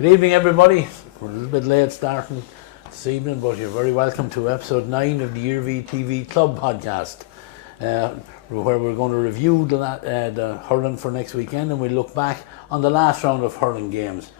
Good evening, everybody. We're a little bit late starting this evening, but you're very welcome to episode 9 of the Iarmhi TV Club podcast, where we're going to review the hurling for next weekend, and we'll look back on the last round of hurling games.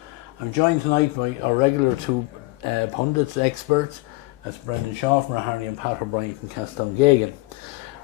I'm joined tonight by our regular two pundits, experts. That's Brendan Shaw from Raharney and Pat O'Brien from Castletown.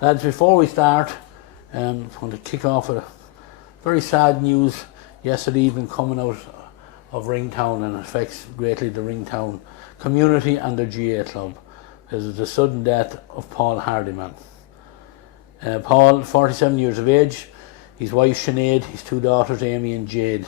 Lads, before we start, I want to kick off with a very sad news yesterday evening coming out of Ringtown, and affects greatly the Ringtown community and their GA club. This is the sudden death of Paul Hardiman. Paul, 47 years of age, his wife Sinead, his two daughters Amy and Jade,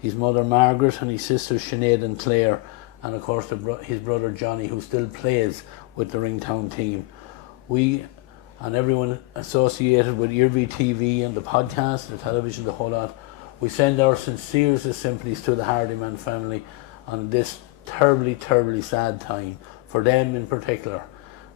his mother Margaret and his sisters Sinead and Claire, and of course his brother Johnny, who still plays with the Ringtown team. We and everyone associated with Iarmhi TV and the podcast, the television, the whole lot, we send our sincerest sympathies to the Hardiman family on this terribly, terribly sad time, for them in particular,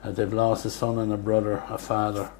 as they've lost a son and a brother, a father,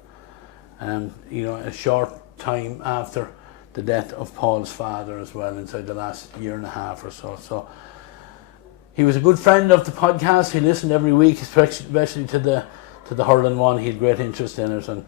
and a short time after the death of Paul's father as well, inside the last year and a half or so. So he was a good friend of the podcast. He listened every week, especially to the hurling one. He had great interest in it, and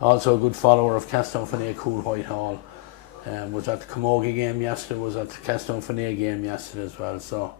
also a good follower of Castletown Cool Whitehall. Was at the Camogie game yesterday, was at the Castletown game yesterday as well. So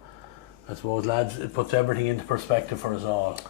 I suppose, lads, it puts everything into perspective for us all,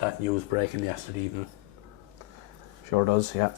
that news breaking yesterday evening. Sure does, yeah.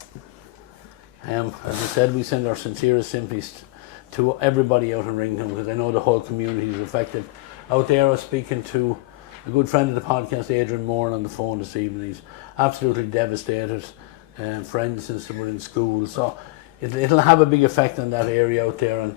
As I said, we send our sincerest sympathies to everybody out in Ringtown, because I know the whole community is affected. Out there, I was speaking to a good friend of the podcast, Adrian Moore, on the phone this evening. He's absolutely devastated, friends since they were in school. So it'll have a big effect on that area out there, and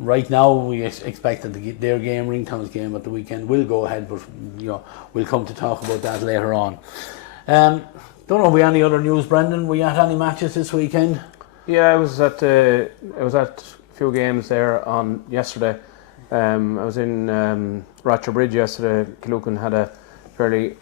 right now we expect that their game, Ringtown's game at the weekend, will go ahead, but we'll come to talk about that later on. Don't know if we have any other news, Brendan. Were you at any matches this weekend? Yeah, I was at a few games there on yesterday. I was in Rocher Bridge yesterday. Clonkill had a fairly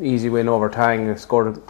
easy win over Tang. Scored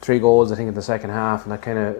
3 goals, I think, in the second half, and that kind of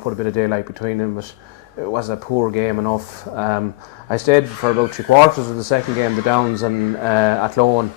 put a bit of daylight between them. But it was a poor game enough. I stayed for about 3/4 of the second game, the Downs and Athlone,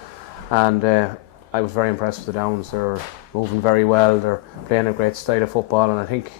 and I was very impressed with the Downs. They're moving very well. They're playing a great style of football, and I think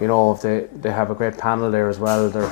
if they have a great panel there as well. They're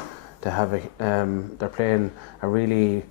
playing a really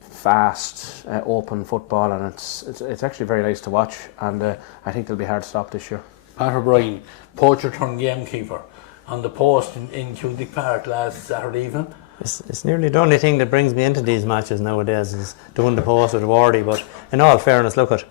fast, open football, and it's actually very nice to watch. And I think they'll be hard to stop this year. Pat O'Brien, poacher turned gamekeeper, on the post in Cudic Park last Saturday evening. It's nearly the only thing that brings me into these matches nowadays, is doing the post with Wardy. But in all fairness, look at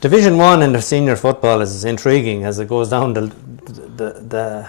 Division 1 in the senior football is intriguing as it goes down the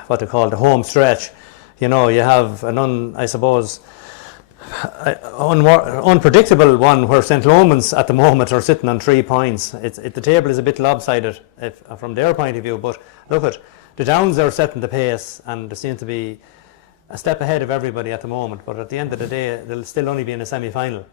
what they call the home stretch. You have an unpredictable one where St. Lomans at the moment are sitting on 3 points. The table is a bit lopsided from their point of view, but look at the Downs are setting the pace, and they seem to be a step ahead of everybody at the moment, but at the end of the day they'll still only be in a semi-final.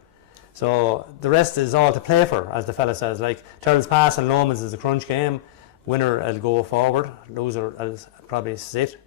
So the rest is all to play for, as the fella says. Like Turtles Pass and Lomans is a crunch game. Winner will go forward, loser will probably sit.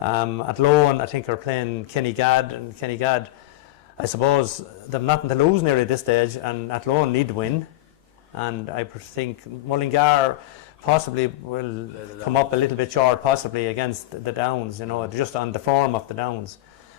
At Lone, I think, are playing Kennygad, and Kennygad, I suppose, they've nothing to lose nearly at this stage, and at Lone need to win. And I think Mullingar possibly will come up a little bit short, possibly against the Downs, just on the form of the Downs.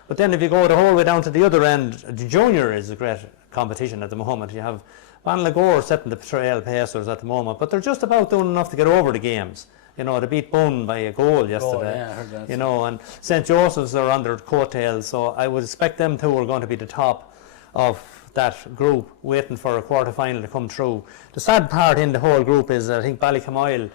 But then if you go the whole way down to the other end, the junior is a great competition at the moment. You have Banlagore setting the trail pacers at the moment, but they're just about doing enough to get over the games. They beat Browne by a goal yesterday. I heard that. And St. Joseph's are on their coattails, so I would expect them two are going to be the top of that group, waiting for a quarter-final to come through. The sad part in the whole group is I think Ballycamoyle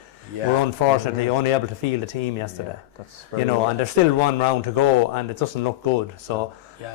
were unfortunately only able to field the team yesterday. And there's still one round to go, and it doesn't look good. So,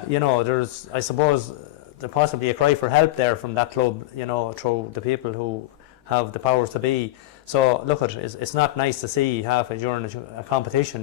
there's, I suppose, there possibly a cry for help there from that club, through the people who have the powers to be. So look, it's not nice to see halfway during a competition,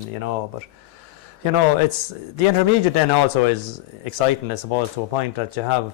but it's the intermediate then also is exciting, I suppose, to a point that you have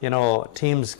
you know, teams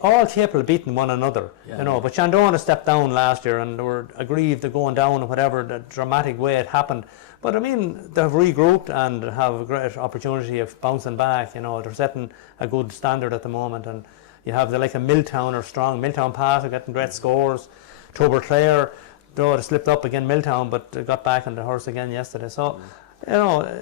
all capable of beating one another, Yeah, you know. yeah. But Shandona stepped down last year and they were aggrieved of going down or whatever, the dramatic way it happened. But I mean, they've regrouped and have a great opportunity of bouncing back, you know. They're setting a good standard at the moment, and you have the like a Milltown or strong. Milltown Pass are getting great scores. Tober Clare, though they slipped up again Milltown, but they got back on the horse again yesterday. So, you know,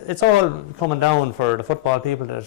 it's all coming down for the football people that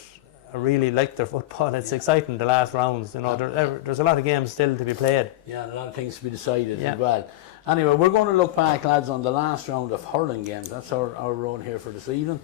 really like their football. It's exciting, the last rounds, you know. There's a lot of games still to be played. Yeah, and a lot of things to be decided as well. Anyway, we're going to look back, lads, on the last round of hurling games. That's our road here for this evening.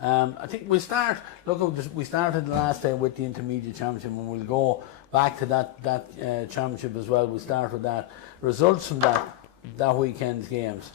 I think we started the last time with the intermediate championship, and we'll go back to that championship as well. We'll start with that. Results from that weekend's games.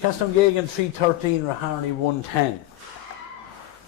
Castletown 3-13, Raharney 1-10.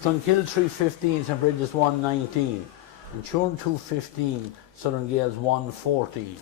Clonkill 3-15, St Bridges 1-19. And Turin 2-15, Southern Gaels 1-14.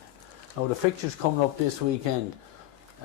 Now the fixtures coming up this weekend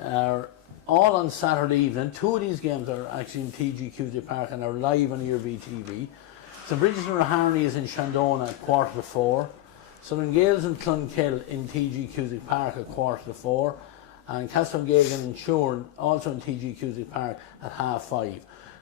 are all on Saturday evening. Two of these games are actually in TG Cusack Park and are live on Iarmhi TV. St Bridges and Raharney is in Shandona at 3:45. Southern Gaels and Clonkill in TG Cusack Park at 4:45. And Castletown and Turin also in TG Cusack Park at 5:30.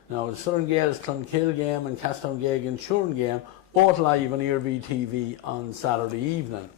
Now the Southern Gaels Clonkill game and Castletown and Turin game both live on Iarmhi TV on Saturday evening.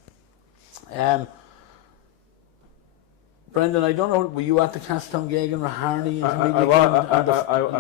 Brendan, I don't know, were you at the Castletown and Raharney? I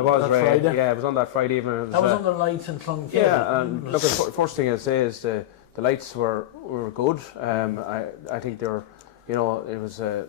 was, Ray. Friday? Yeah, it was on that Friday evening. That was under lights in Clonkill. Yeah, and look, the first thing I'd say is the lights were good. I think they were, you know, it was a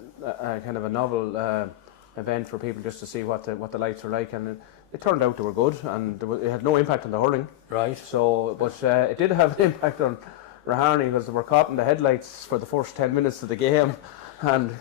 kind of a novel event for people just to see what the lights were like, and it turned out they were good, and it had no impact on the hurling. Right. So, but it did have an impact on Raharney because they were caught in the headlights for the first 10 minutes of the game. And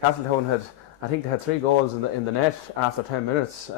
Castletown they had 3 goals in the net after 10 minutes.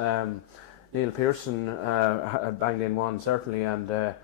Neil Pearson had banged in one certainly, and I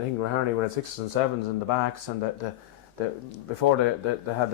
think Raharney were at 6s and 7s in the backs, and before they had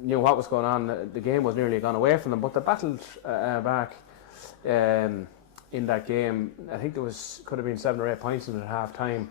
knew what was going on, the game was nearly gone away from them. But they battled back in that game. I think could have been 7 or 8 points in at half time,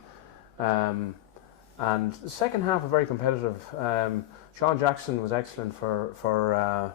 and the second half was very competitive. Sean Jackson was excellent for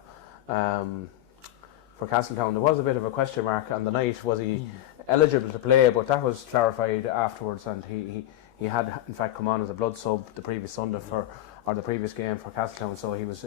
Castletown. There was a bit of a question mark on the night. Was he eligible to play? But that was clarified afterwards, and he had in fact come on as a blood sub the previous Sunday or the previous game for Castletown, so he was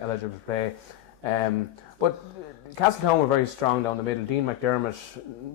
eligible to play. But Castletown were very strong down the middle. Dean McDermott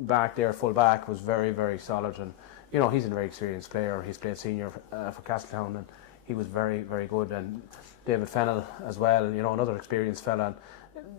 back there, full back, was very, very solid, and you know, he's a very experienced player. He's played senior for Castletown, and he was very, very good. And David Fennell as well, you know, another experienced fella. And,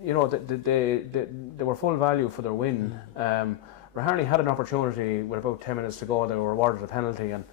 you know, they were full value for their win. Raharney had an opportunity with about 10 minutes to go. They were awarded a penalty, and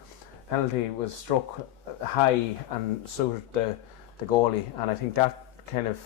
penalty was struck high and suited the goalie. And I think that kind of,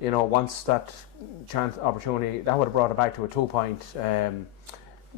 you know, once that opportunity, that would have brought it back to a 2-point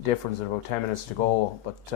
difference at about 10 minutes to go. But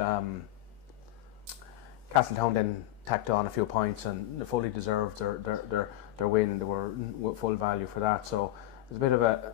Castletown then tacked on a few points and they fully deserved their win. They were full value for that. So it's a bit of a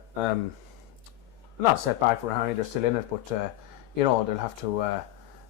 not a setback for Raharney. They're still in it, but you know, they'll have to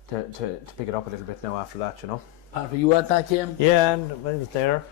pick it up a little bit now after that. You know. Pat, were you at that game? Yeah, and I was there.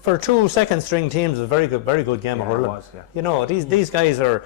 For 2 second string teams, it was a very good game of hurling. It was, yeah. You know, these guys are,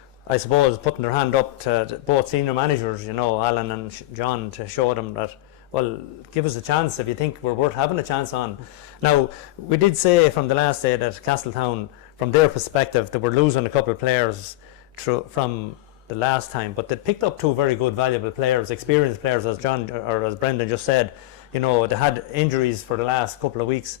I suppose, putting their hand up to both senior managers, you know, Alan and John, to show them that, well, give us a chance if you think we're worth having a chance on. Now, we did say from the last day that Castletown, from their perspective, they were losing a couple of players from the last time, but they picked up 2 very good, valuable players, experienced players, as John or as Brendan just said. You know, they had injuries for the last couple of weeks,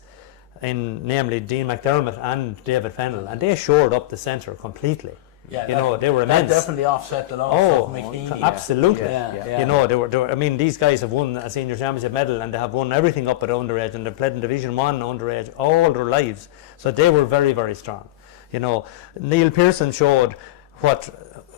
namely Dean McDermott and David Fennell, and they shored up the centre completely. Yeah, you know, they were immense. That definitely offset the loss of McKeaney. Absolutely. Yeah. You know, they were. I mean, these guys have won a senior championship medal, and they have won everything up at underage, and they've played in Division 1 underage all their lives. So they were very, very strong. You know, Neil Pearson showed what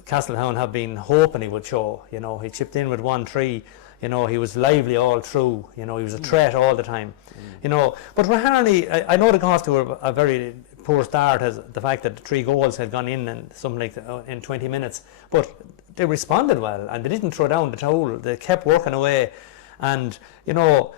Castletown have been hoping he would show. You know, he chipped in with 1-3. You know, he was lively all through. You know, he was a threat all the time. You know, but Raharney, I know the cost to a very poor start as the fact that 3 goals had gone in and something like in 20 minutes. But they responded well, and they didn't throw down the towel. They kept working away, and you know,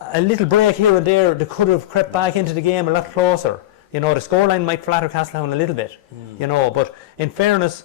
a little break here and there, they could have crept back into the game a lot closer. You know, the scoreline might flatter Castletown a little bit, you know, but in fairness,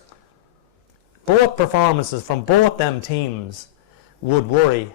both performances from both them teams would worry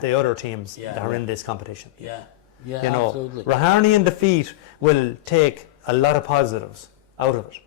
the other teams that are in this competition. Yeah, you know, absolutely. Raharney in defeat will take a lot of positives out of it,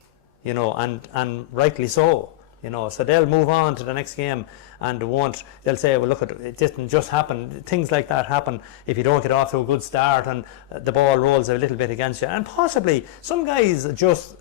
you know, and rightly so, you know, so they'll move on to the next game, and they'll say, well, look, it didn't just happen. Things like that happen if you don't get off to a good start and the ball rolls a little bit against you, and possibly some guys adjust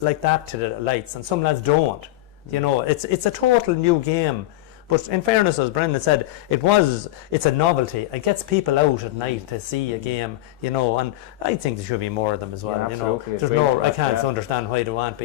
like that to the lights and some lads don't. You know, it's a total new game. But in fairness, as Brendan said, it's a novelty. It gets people out at night to see a game, you know, and I think there should be more of them as well. Yeah, you know, absolutely. I can't understand why there won't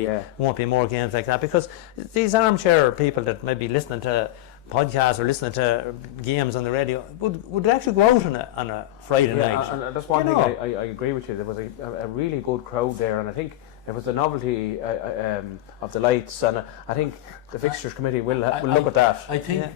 be more games like that, because these armchair people that may be listening to podcasts or listening to games on the radio would actually go out on a Friday night. And that's one thing I agree with you. There was a really good crowd there, and I think it was the novelty of the lights, and I think the fixtures committee will look at that. I think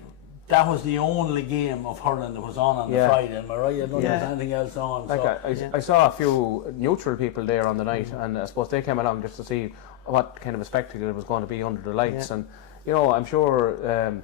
that was the only game of hurling that was on the Friday. Am I right? I don't think there's anything else on. Like I saw a few neutral people there on the night, and I suppose they came along just to see what kind of a spectacle it was going to be under the lights. And you know, I'm sure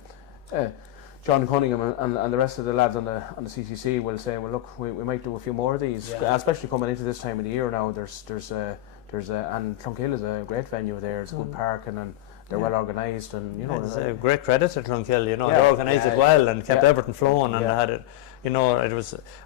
John Cunningham and the rest of the lads on the CCC will say, well, look, we might do a few more of these, especially coming into this time of the year now. And Clonkill is a great venue there. It's a good parking, and they're well organised, and you know, it's a great credit to Clonkill. You know, they organised it well and kept everything flowing, and had it. You know,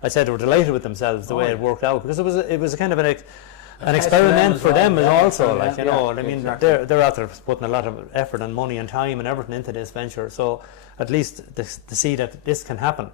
I said they were delighted with themselves the way it worked out, because it was a kind of an experiment for them also. Like, you know, I mean, they're out there putting a lot of effort and money and time and everything into this venture. So at least to see that this can happen,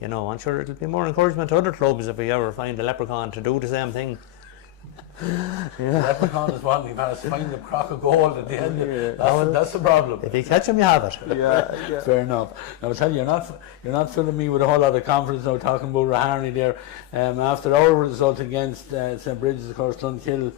you know, I'm sure it'll be more encouragement to other clubs if we ever find a leprechaun to do the same thing. Leprechaun is one. We've had to find the crock of gold at the end. That's the problem. If you catch him, you have it. Fair enough. Now, I tell you, you're not filling me with a whole lot of confidence now talking about Raharney there. After our result against St. Bridges, of course, Clonkill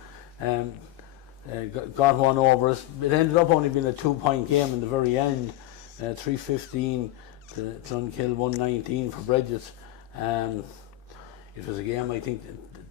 got one over us. It ended up only being a 2-point game in the very end. 3-15 to Clonkill, 1-19 for Bridges. It was a game, I think,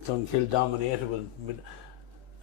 Clonkill dominated with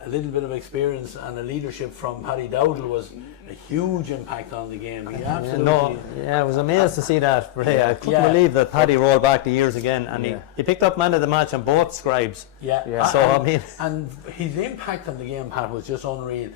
a little bit of experience, and a leadership from Paddy Dowdle was a huge impact on the game. He absolutely... I was amazed to see that. I couldn't believe that Paddy rolled back the years again, and he picked up man of the match on both scribes. So and his impact on the game, Pat, was just unreal.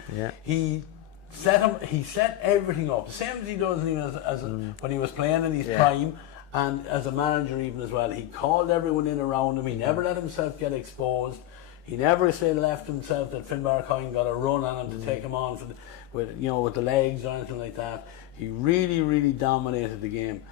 He set everything up, the same as he does as when he was playing in his prime. And as a manager even as well, he called everyone in around him. He never let himself get exposed. He never left himself that Finbar Coyne got a run on him to take him on with the legs or anything like that. He really, really dominated the game.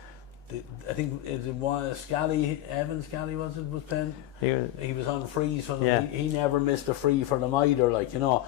I think it was Evan Scally was playing. He was on free, so he never missed a free for them either. Like, you know.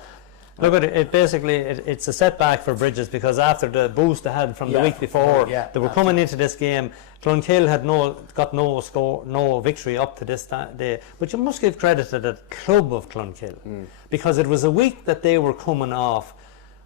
Look at it. Basically, it's a setback for Bridges, because after the boost they had from the week before, they were coming into this game. Clonkill had got no victory up to this day. But you must give credit to the club of Clonkill, because it was a week that they were coming off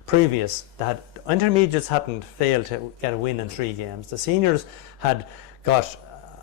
previous. That intermediates hadn't failed to get a win in 3 games. The seniors had got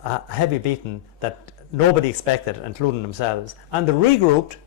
a heavy beating that nobody expected, including themselves, and they regrouped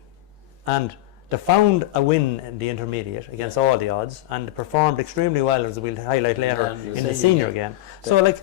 and they found a win in the intermediate against all the odds, and they performed extremely well, as we'll highlight later in the senior game. So, like,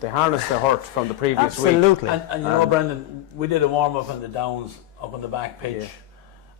they harnessed the hurt from the previous week. Absolutely. And you know, Brendan, we did a warm up on the Downs up on the back pitch,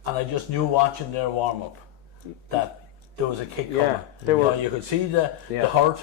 and I just knew watching their warm up that there was a kick coming. You could see the hurt.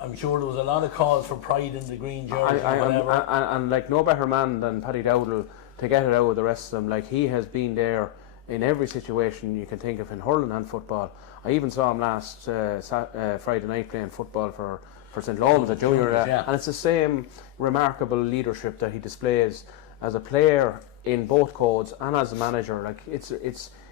I'm sure there was a lot of calls for pride in the green jersey and whatever. And like, no better man than Paddy Dowdle to get it out with the rest of them. Like, he has been there in every situation you can think of in hurling and football. I even saw him last Friday night playing football for St. Lomas, a junior, and it's the same remarkable leadership that he displays as a player in both codes and as a manager. Like,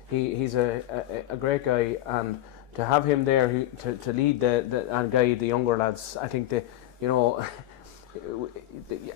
he's a great guy, and to have him there to lead and guide the younger lads, I think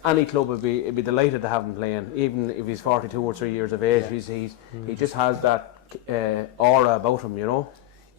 any club would be delighted to have him playing, even if he's 42 or 3 years of age. He just has that aura about him, you know.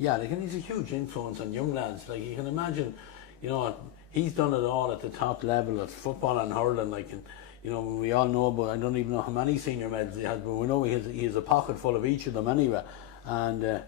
Yeah, like, and he's a huge influence on young lads. Like, you can imagine, you know, he's done it all at the top level of football and hurling. Like, and, you know, we all know about, I don't even know how many senior medals he has, but we know he has a pocket full of each of them anyway. And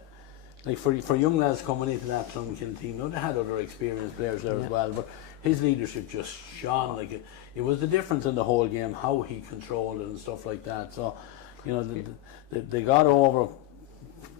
like for young lads coming into that Clonkill team, you know, they had other experienced players there as well, but his leadership just shone. Like, it was the difference in the whole game, how he controlled it and stuff like that. So, you know, they got over.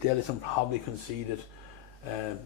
Dellison probably conceded a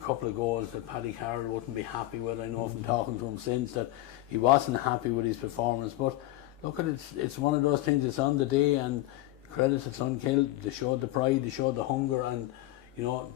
couple of goals that Paddy Carroll wouldn't be happy with. I know from talking to him since that he wasn't happy with his performance, but look, it's one of those things. It's on the day, and credit to Clonkill. They showed the pride, they showed the hunger, and you know,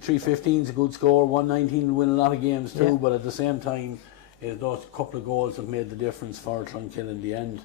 315 is a good score. 119 will win a lot of games too, but at the same time, those couple of goals have made the difference for Clonkill in the end.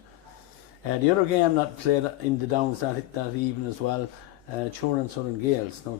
The other game that played in the Downs that evening as well, Turin and Southern Gaels. Now,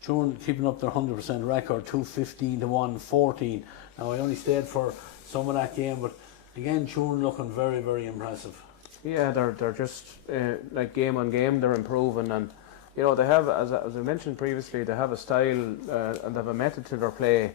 Turin keeping up their 100% record, 215 to 114. Now, I only stayed for some of that game, but again, Turin looking very, very impressive. Yeah, they're just like game on game, they're improving, and you know, they have, as I mentioned previously, they have a style and they have a method to their play.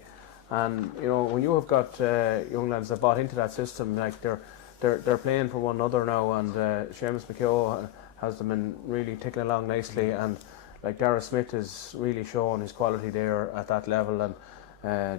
And you know, when you have got young lads that bought into that system, like they're playing for one another now, and Seamus McKeough has them in really ticking along nicely, and like Dara Smith is really showing his quality there at that level, and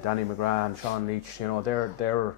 Danny McGrath and Sean Leach, you know, they're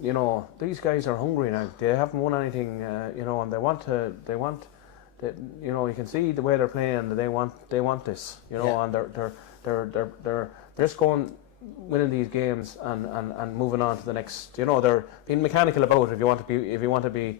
you know, these guys are hungry now. They haven't won anything, you know, and they want, you know, you can see the way they're playing that they want this, you know, and they're just going, winning these games and moving on to the next. You know, they're being mechanical about it. If you want to be,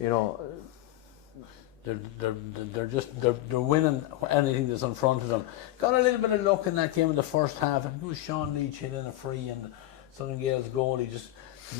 you know, they're winning anything that's in front of them. Got a little bit of luck in that game in the first half. I think it was Sean Leach hit in a free, and Southern Gaels goal, he just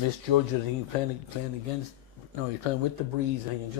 misjudged it. I think he was playing against. No, he was playing with the breeze. I think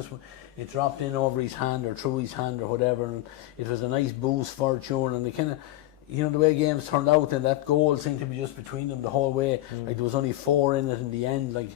it dropped in over his hand or through his hand or whatever, and it was a nice boost for Turin. And they kind of, you know, the way games turned out, and that goal seemed to be just between them the whole way. Like, there was only 4 in it in the end. Like,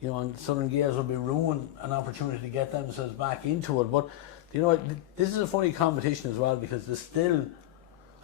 you know, and Southern Gaels will be ruining an opportunity to get themselves back into it. But you know, this is a funny competition as well, because there's still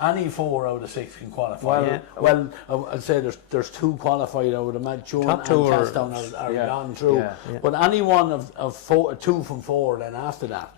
any 4 out of 6 can qualify. Well, I'd say there's 2 qualified. I would imagine Turin and Castletown are gone through. But any one of 4, 2 from 4 then after that.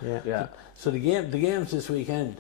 So the games this weekend,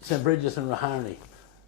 St Bridges and Raharney,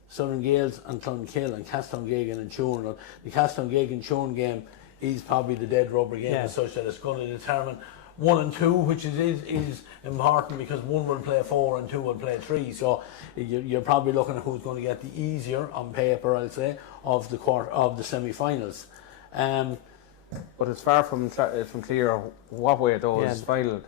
Southern Gaels and Clonkill, and Castletown and Turin. The Castletown and Turin game is probably the dead rubber game, as such that it's going to determine 1 and 2, which is important, because 1 will play 4 and 2 will play 3. So you're probably looking at who's going to get the easier, on paper, I'll say, of the semi-finals. But it's far from clear what way those final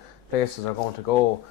places are going to go.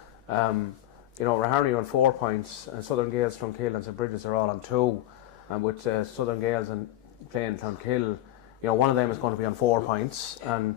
You know, Raharney on 4 points, and Southern Gaels, Clonkill and St Bridges are all on 2, and with Southern Gaels and playing Clonkill, you know, one of them is going to be on 4 points, and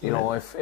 you know, if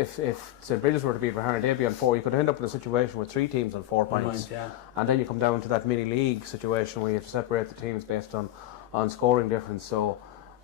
St Bridges were to beat Raharney, they'd be on 4. You could end up in a situation with 3 teams on 4 points, and then you come down to that mini league situation where you have to separate the teams based on scoring difference. So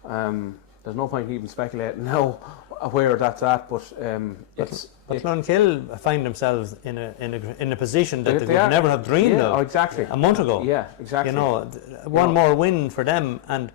there's no point even speculating now where that's at, but Clonkill find themselves in a position that they would never have dreamed of a month ago. Yeah, exactly. You know, one more win for them, and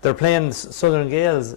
they're playing Southern Gaels,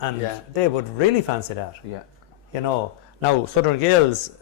and they would really fancy that. Yeah. You know, now Southern Gaels,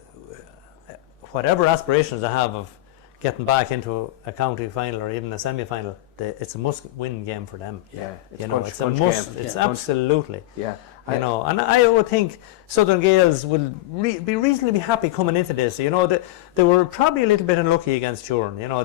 whatever aspirations they have of getting back into a county final or even a semi-final, it's a must-win game for them. Yeah, you know, it's a must. Game. It's absolutely. Yeah. You know, and I would think Southern Gaels will be reasonably happy coming into this. You know, they were probably a little bit unlucky against Turin. You know,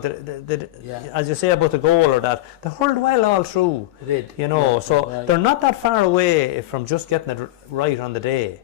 as you say about the goal or that, they hurled well all through. They did. You know, so they're not that far away from just getting it right on the day.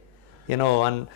You know, and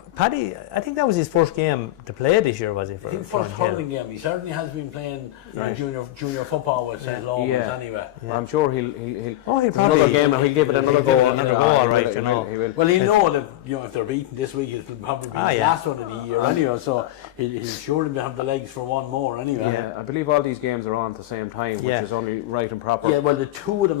Paddy, I think that was his first game to play this year, was he? I think first hurling game. He certainly has been playing junior football with St. Lawrence anyway. Well, I'm sure he'll probably another game, and he'll give it another go. All right, you know. He will. Well, he'll know that, you know, if they're beaten this week, it'll probably be the last one of the year anyway. So he'll surely have the legs for one more anyway. Yeah, I believe all these games are on at the same time, which is only right and proper. Yeah, well, the 2 of them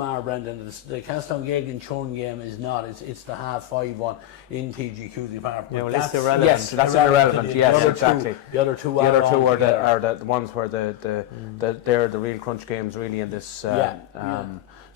are, Brendan. The Castletown and Turin game is not. It's the 5:30 one in TV. TG Park. Yeah, well, it's irrelevant. Yes, that's irrelevant. Yes, exactly. The other two are the ones where they're the real crunch games really in this. So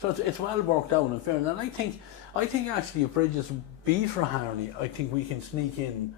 it's well worked out in fairness. And I think actually if Bridges beat Raharney, I think we can sneak in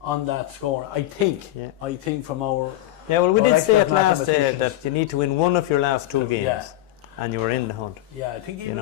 on that score. I think from our... Yeah, well, we did say it last day that you need to win one of your last 2 games, and you were in the hunt. Yeah, I think even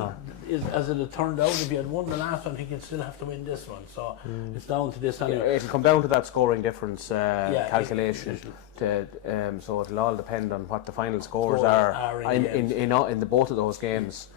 as it had turned out, if you had won the last one, I think you'd still have to win this one. So it's down to this. Anyway. It'll come down to that sgoring difference calculation. So it'll all depend on what the final scores are in the both of those games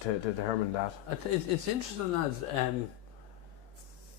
to determine that. It's interesting, lads.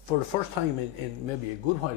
For the first time in maybe a good while,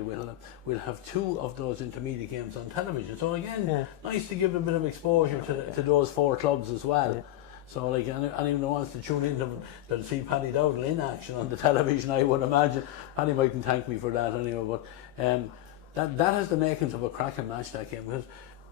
we'll have 2 of those intermediate games on television. So again, nice to give a bit of exposure to those 4 clubs as well. Yeah. So like anyone who wants to tune in, they'll see Paddy Dowdle in action on the television. I would imagine Paddy mightn't thank me for that anyway. But that has the makings of a cracking match, that game, because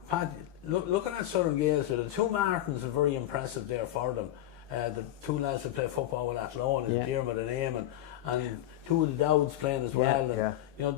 Paddy, looking at Southern Gaels, the 2 Martins are very impressive there for them. The 2 lads that play football with Athlone, Iarmhi and Eamon, and 2 of the Dowds playing as well. You know,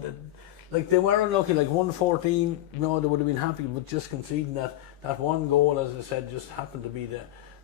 like they were unlucky, like 114, they would have been happy with just conceding that 1 goal, as I said, just happened to be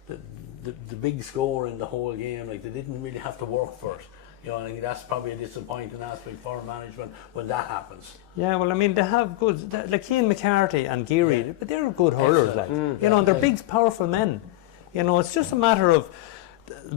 the big score in the whole game. Like they didn't really have to work for it. And I think that's probably a disappointing aspect for management when that happens. Yeah, well, I mean, they have good, like Cian McCarthy and Geary, but they're good hurlers, and they're big, powerful men. It's just a matter of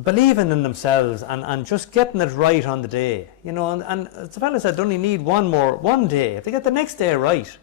believing in themselves and just getting it right on the day. And as the fellow said, they only need one day. If they get the next day right,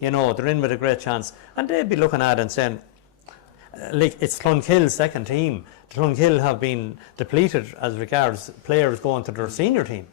they're in with a great chance. And they'd be looking at it and saying, like, it's Clonkill's second team. Clonkill have been depleted as regards players going to their senior team.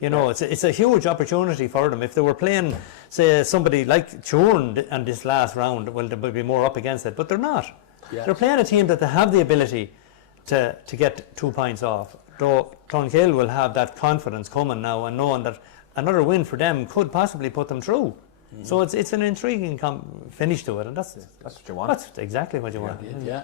It's a huge opportunity for them. If they were playing, say, somebody like Turin in this last round, well, they would be more up against it, but they're not. They're playing a team that they have the ability to get 2 points off. Though Clonkill will have that confidence coming now and knowing that another win for them could possibly put them through. So it's an intriguing finish to it, and that's what you want. That's exactly what you want. Yeah.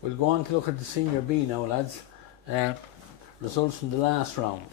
We'll go on to look at the Senior B now, lads. Results from the last round.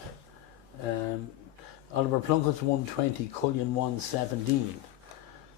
Oliver Plunkett's 120, Cullion 117,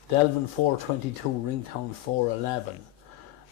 Delvin 422, Ringtown 411.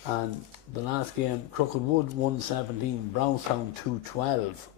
And the last game, Crookedwood 117, Brownstown 212.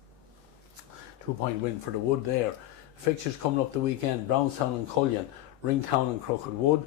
2-point win for the Wood there. Fixtures coming up the weekend, Brownstown and Cullion, Ringtown and Crookedwood.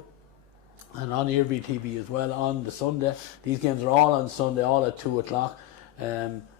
And on Iarmhi TV as well on the Sunday. These games are all on Sunday, all at 2 o'clock. Delvin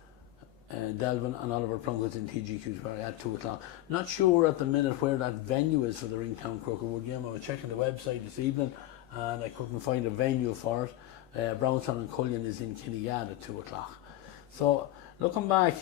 and Oliver Plunkett's in TGQ's at 2 o'clock. Not sure at the minute where that venue is for the Ringtown Crookedwood game. I was checking the website this evening and I couldn't find a venue for it. Brownstown and Cullion is in Kinnegad at 2 o'clock. So looking back,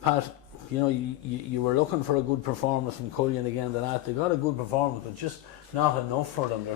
Pat, you were looking for a good performance from Cullion again. They got a good performance, but just not enough for them.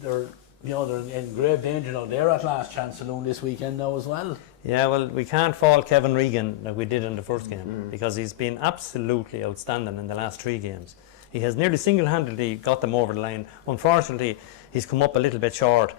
They're in grave danger now. They're at last chance saloon this weekend now as well. Yeah, well, we can't fault Kevin Regan like we did in the first game because he's been absolutely outstanding in the last 3 games. He has nearly single-handedly got them over the line. Unfortunately, he's come up a little bit short.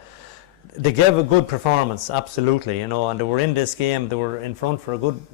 They gave a good performance, absolutely, and they were in this game. They were in front for a good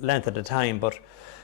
length of the time, but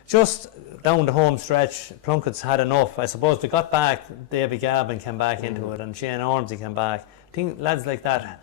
just down the home stretch, Plunkett's had enough. I suppose they got back. Davy Gavin came back into it, and Shane Ormsey came back. I think lads like that,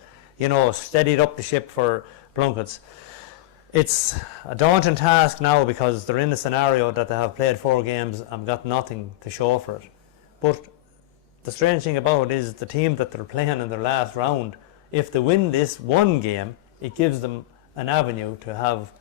steadied up the ship for Plunkett's. It's a daunting task now because they're in a scenario that they have played 4 games and got nothing to show for it. But the strange thing about it is the team that they're playing in their last round, if they win this one game, it gives them an avenue to have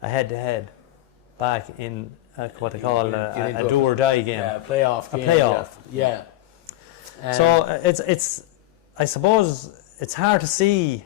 a head-to-head back in what they call a do or die game. Yeah, a playoff. A playoff. Yeah. So it's I suppose it's hard to see.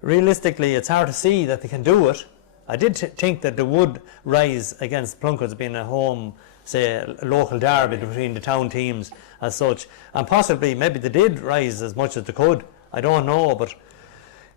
Realistically, it's hard to see that they can do it. I did think that they would rise against Plunkett's being a home, say, a local derby between the town teams as such, and possibly maybe they did rise as much as they could. I don't know, but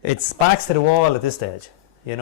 it's backs to the wall at this stage, and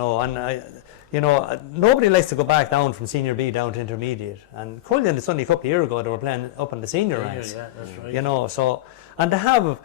nobody likes to go back down from Senior B down to intermediate. And Cullion, it's only a couple of years ago they were playing up in the senior ranks. Yeah, that's right. So and they have,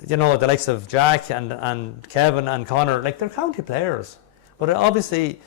the likes of Jack and Kevin and Connor, like they're county players. But obviously,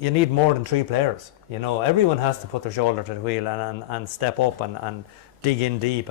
you need more than 3 players. You know, everyone has to put their shoulder to the wheel and step up and dig in deep.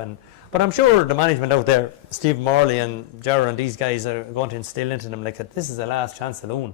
But I'm sure the management out there, Steve Morley and Gerard and these guys are going to instill into them like that this is the last chance alone.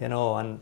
You know, and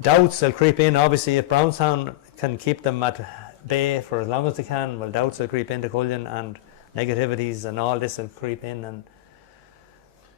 doubts will creep in. Obviously, if Brownstown can keep them at bay for as long as they can, well, doubts will creep into Cullen and negativities and all this will creep in and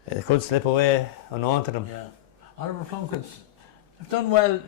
it could slip away unknown to them. Yeah. Oliver Plunkett's have done well,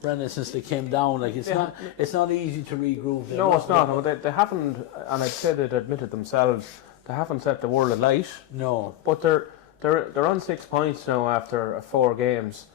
Brendan, since they came down. Like it's not easy to regroup. No, it's not. No, they haven't, and I'd say they'd admitted themselves, they haven't set the world alight. No. But they're on 6 points now after 4 games.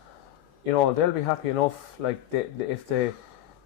You know, they'll be happy enough. Like if they,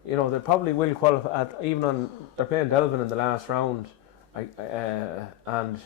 you know, they probably will qualify. Even on they're playing Delvin in the last round, and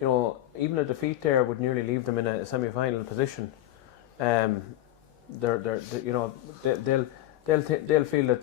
you know, even a defeat there would nearly leave them in a semi-final position. They'll feel that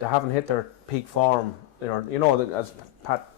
they haven't hit their peak form. You know, as Pat,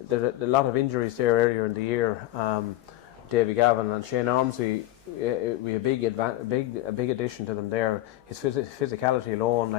there a lot of injuries there earlier in the year. Davy Gavin and Shane Iarmhi will be a big addition to them there. His physicality alone,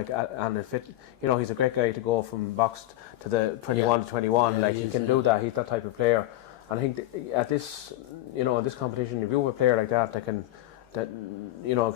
he's a great guy to go from box to the 21 to 21. Like he can do that. He's that type of player. And I think at this, you know, this competition, if you have a player like that can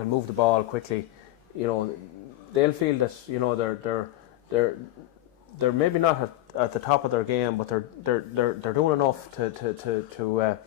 move the ball quickly, you know, they'll feel that, you know, they're maybe not at the top of their game, but they're doing enough to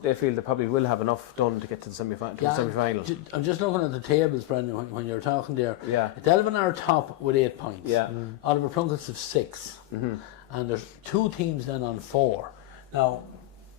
they feel they probably will have enough done to get to the semi-final. I'm just looking at the tables, Brendan, when you're talking there. Yeah. Delvin are top with 8 points. Yeah. Oliver Plunkett's have 6. Mm-hmm. And there's 2 teams then on 4. Now,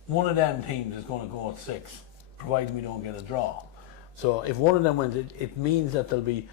one of them teams is going to go at 6, provided we don't get a draw. So if one of them wins, it means that there'll be,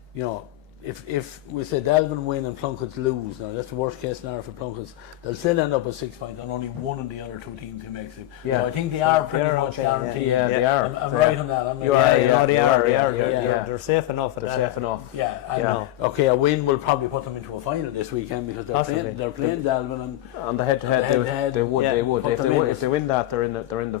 you know, if we say Delvin win and Plunkett's lose, now that's the worst case scenario for Plunkett's, they'll still end up with 6 points and only one of the other 2 teams who makes it. Yeah. So I think they are pretty much guaranteed. Yeah, they are. I'm right on that. They are. They're safe enough. They're safe enough. Yeah. Okay, a win will probably put them into a final this weekend because they're playing Delvin and on the head-to-head. They would. If they win that, they're in the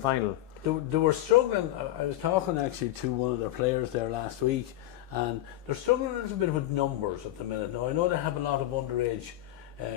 final. They were struggling. I was talking actually to one of their players there last week, and they're struggling a little bit with numbers at the minute. Now I know they have a lot of underage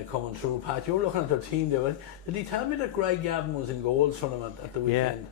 coming through. Pat, you were looking at their team there. Did he tell me that Greg Gavin was in goals for them at the weekend?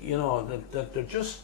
You know that they're just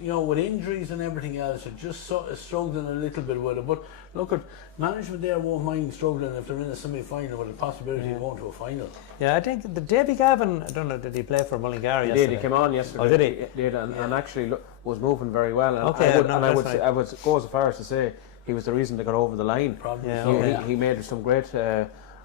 you know, with injuries and everything else, they're just struggling a little bit with it. But look, at management there won't mind struggling if they're in a semi-final with the possibility of going to a final. Yeah, I think the Davy Gavin, I don't know, did he play for Mullingar yesterday? He did. He came on yesterday. Oh, did he? He did, and actually was moving very well. And okay, I would go as far as to say he was the reason they got over the line. Probably. He made some great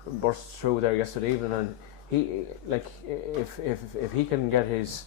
bursts through there yesterday evening, and he, like, if he can get his,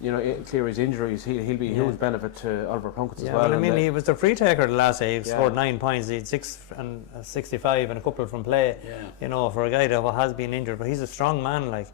you know, clear his injuries, he'll be a huge benefit to Oliver Plunkett as well. Well, I mean, he was the free taker the last day. He scored 9 points. He had 6 and 65 and a couple from play. Yeah. You know, for a guy that has been injured, but he's a strong man, like,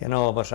you know. But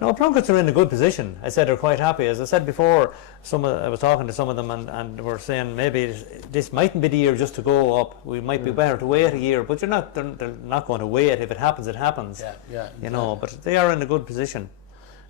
no, Plunkett's are in a good position. I said they're quite happy. As I said before, I was talking to some of them and were saying maybe this mightn't be the year just to go up. We might be better to wait a year, but they're not going to wait. If it happens, it happens. Yeah. You know, but they are in a good position.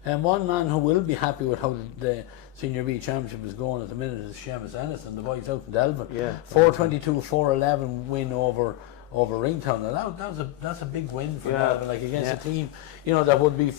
And one man who will be happy with how the Senior B Championship is going at the minute is Seamus Ennis and the boys out in Delvin. 4-22-4-11 win over Ringtown. Now that's a big win for Delvin, like against a team, you know, that would be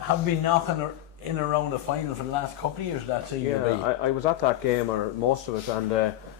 have been knocking in around the final for the last couple of years. That Senior B. I was at that game, or most of it, and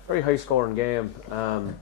very high scoring game. You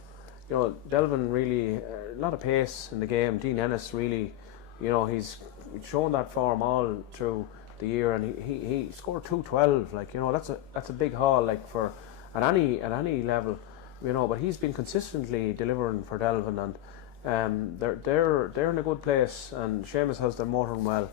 know, Delvin really a lot of pace in the game. Dean Ennis really, you know, he's shown that form all through the year, and he scored 212. Like, you know, that's a big haul, like, for at any level, you know. But he's been consistently delivering for Delvin, and they're in a good place, and Seamus has their motoring well.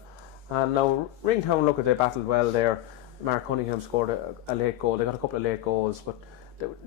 And now Ringtown, look, they battled well there. Mark Cunningham scored a late goal. They got a couple of late goals, but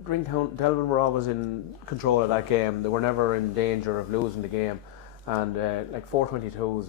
Delvin were always in control of that game. They were never in danger of losing the game. And like 422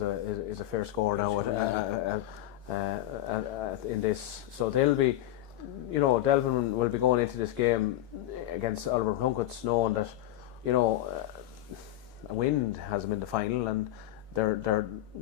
is a fair score now in this. So they'll be, you know, Delvin will be going into this game against Oliver Plunkett's knowing that, you know, a win has them in the final, and they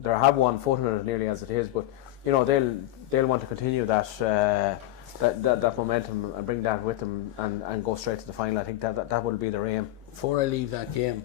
have 1 foot in it nearly as it is. But, you know, they'll want to continue that that momentum and bring that with them and go straight to the final. I think that will be their aim. Before I leave that game,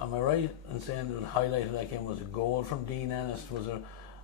am I right in saying that the highlight of that game was a goal from Dean Ennis? Was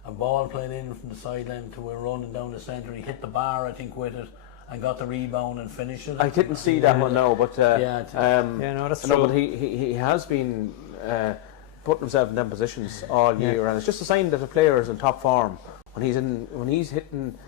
a ball played in from the sideline to a running down the centre? He hit the bar, I think, with it and got the rebound and finished it. I didn't see that one now, but that's true. But he has been putting himself in them positions all year, and it's just a sign that a player is in top form when he's hitting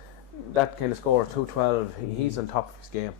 that kind of score, 212. He's on top of his game.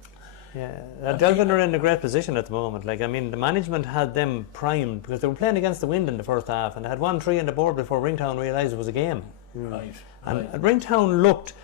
Yeah, Delvin are in a great position at the moment. Like, I mean, the management had them primed because they were playing against the wind in the first half, and they had 1-3 on the board before Ringtown realised it was a game. Right. And Ringtown looked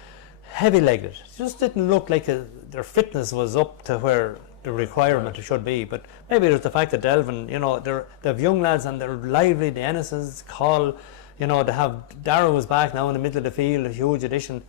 heavy-legged. It just didn't look like their fitness was up to where the requirement should be. But maybe it was the fact that Delvin, they have young lads and they're lively. The Ennis's, Call, they have Darrow was back now in the middle of the field, a huge addition.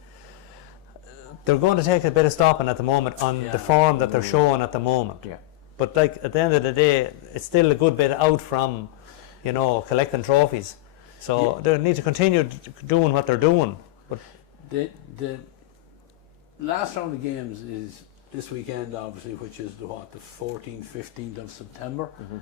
They're going to take a bit of stopping at the moment on the form that they're showing at the moment. Yeah. But like at the end of the day, it's still a good bit out from, collecting trophies. So they need to continue doing what they're doing. But the last round of games is this weekend, obviously, which is the 14th, 15th of September. Mm-hmm.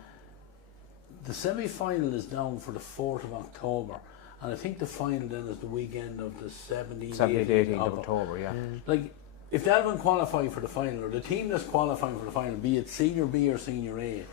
The semi-final is down for the 4th of October. And I think the final then is the weekend of the 17th, 18th of October, yeah. Like, if Delvin qualify for the final, or the team that's qualifying for the final, be it Senior B or Senior A,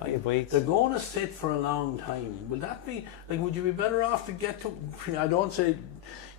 5 weeks. They're going to sit for a long time. Will that be, would you be better off to get to, I don't say,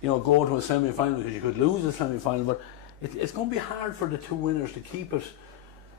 go to a semi-final because you could lose a semi-final, but it's going to be hard for the two winners to keep it,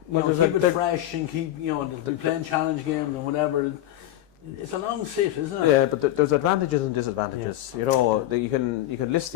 keep it fresh and keep, they're playing challenge games and whatever. It's a long sit, isn't it? Yeah, but there's advantages and disadvantages. Yeah. You can list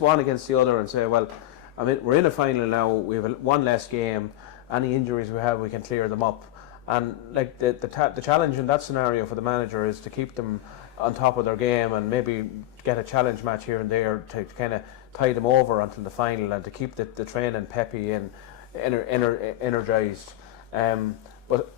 one against the other and say, well, I mean, we're in a final now. We have one less game. Any injuries we have, we can clear them up. And like the challenge in that scenario for the manager is to keep them on top of their game and maybe get a challenge match here and there to kind of tie them over until the final and to keep the training peppy and energised. But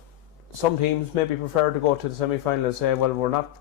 some teams maybe prefer to go to the semi-final and say, well, we're not,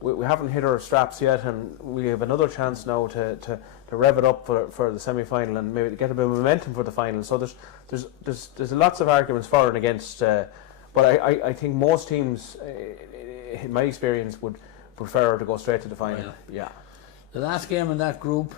we haven't hit our straps yet and we have another chance now to rev it up for the semi-final and maybe get a bit of momentum for the final. So there's lots of arguments for and against, but I think most teams, in my experience, would prefer to go straight to the final. Well, yeah. The last game in that group,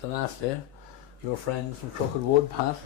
the last day, your friends from Crooked Pat,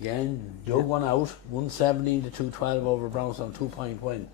again, dug one out, 117 to 212 over Browne on 2-point win.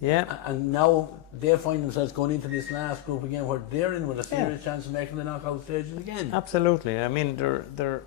Yeah. And now they find themselves going into this last group again where they're in with a serious chance of making the knockout stages again. Absolutely. I mean, they're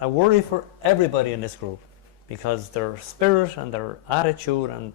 a worry for everybody in this group because their spirit and their attitude and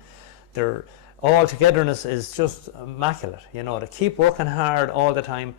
their all togetherness is just immaculate. They keep working hard all the time.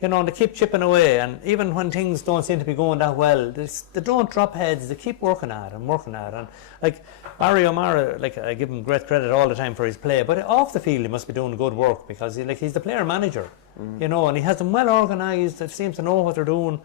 And they keep chipping away, and even when things don't seem to be going that well, they don't drop heads. They keep working at it, and like Barry O'Mara, I give him great credit all the time for his play, but off the field he must be doing good work because he's the player manager, and he has them well organised. They seems to know what they're doing,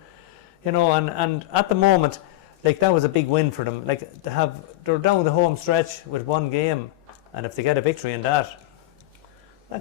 and at the moment, that was a big win for them. They're down the home stretch with one game, and if they get a victory in that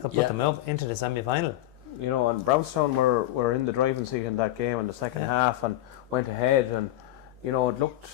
could put them up into the semi-final. And Brownstown were in the driving seat in that game in the second half and went ahead and, it looked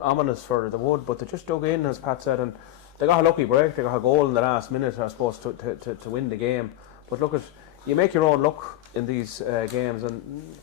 ominous for the Wood, but they just dug in, as Pat said, and they got a lucky break. They got a goal in the last minute, I suppose, to win the game. But look, you make your own luck in these games, and,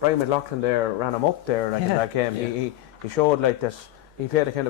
Brian McLaughlin there ran him up there in that game. Yeah. He showed that he plays a kind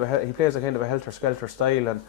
of a helter-skelter style, and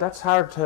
that's hard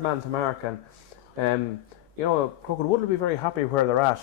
man to mark, and Crooked Wood will be very happy where they're at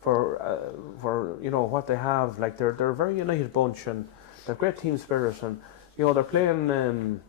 for what they have. They're a very united bunch and they've great team spirit, and they're playing their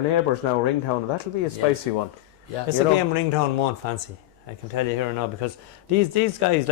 neighbours now, Ringtown, and that'll be a spicy one. Yeah, it's a game Ringtown won't fancy. I can tell you here now, because these guys,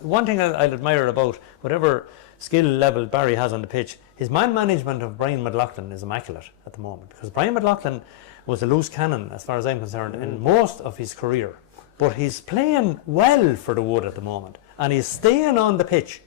one thing I'll admire about whatever skill level Barry has on the pitch, his man management of Brian McLaughlin is immaculate at the moment, because Brian McLaughlin was a loose cannon as far as I'm concerned in most of his career, but he's playing well for the Wood at the moment and he's staying on the pitch,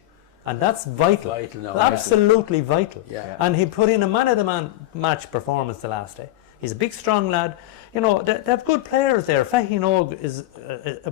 and that's vital, absolutely vital. And he put in a man of the match performance the last day. He's a big, strong lad. You know, they have good players there. Faheen Og is,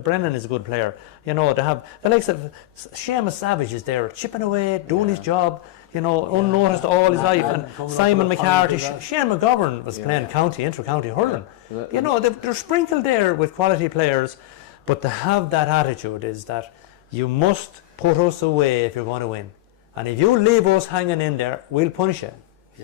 Brennan is a good player. You know, they have the likes of Seamus Savage is there, chipping away, doing his job. You know, unnoticed all his life. And Simon McCarthy, Shane McGovern was playing county, inter-county hurling. You know, they're sprinkled there with quality players, but to have that attitude is that you must put us away if you're going to win. And if you leave us hanging in there, we'll punish you.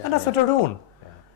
And that's what they're doing.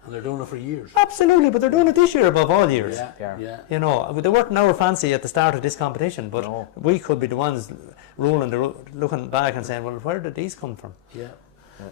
And they're doing it for years. Absolutely, but they're doing it this year above all years. Yeah. You know, they weren't in our fancy at the start of this competition, but we could be the ones looking back and saying, well, where did these come from? Yeah.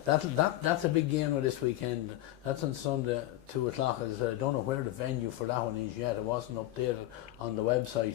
That's a big game this weekend. That's on Sunday, 2 o'clock. As I said, I don't know where the venue for that one is yet. It wasn't updated on the website.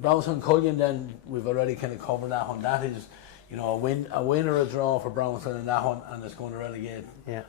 Browne and Cullion, then we've already kind of covered that one. That is, you know, a win or a draw for Browne in that one, and it's going to relegate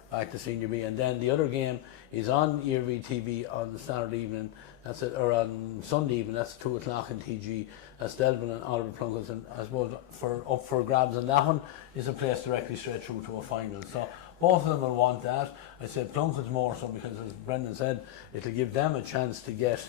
back to Senior B. And then the other game is on Iarmhi TV on the Saturday evening. That's it, or on Sunday evening. That's 2 o'clock in TG. That's Delvin and Oliver Plunkett, and I suppose up for grabs. And that one is a place directly straight through to a final. So both of them will want that. I said Plunkett's more so because, as Brendan said, it'll give them a chance to get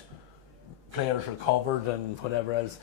players recovered and whatever else.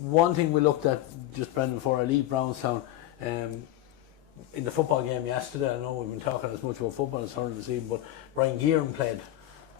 One thing we looked at, just Brendan, before I leave Brownstown, in the football game yesterday, I know we've been talking as much about football as hurling this evening, but Brian Gearan played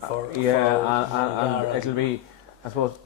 for and it'll be, I suppose,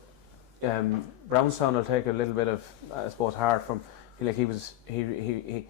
Brownstown will take a little bit of, I suppose, heart from, he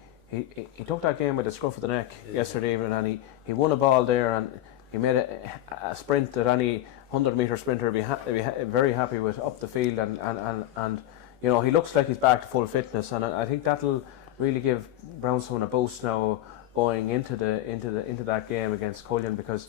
took that game with the scruff of the neck yesterday evening, and he won a ball there, and he made a sprint that any 100-metre sprinter would be very happy with up the field, and you know, he looks like he's back to full fitness, and I think that'll really give Brownstown a boost now going into that game against Cullion, because,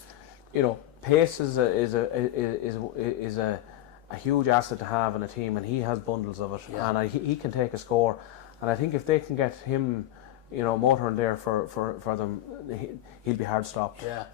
you know, pace is a huge asset to have in a team, and he has bundles of it, and he can take a score, and I think if they can get him, you know, motoring there for them, he'll be hard stopped. Yeah.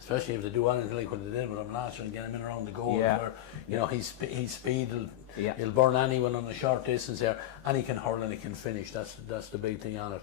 Especially if they do anything like what they did with him last year and get him in around the goal, where, you know, his speed he'll burn anyone on a short distance there, and he can hurl and he can finish. That's the big thing on it.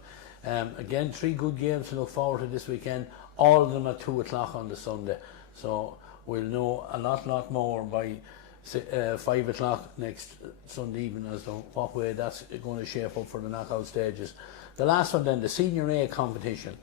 Again, 3 good games to look forward to this weekend. All of them at 2 o'clock on the Sunday. So we'll know a lot more by 5 o'clock next Sunday evening as to what way that's going to shape up for the knockout stages. The last one then, the Senior A competition.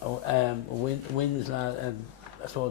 Wins, I saw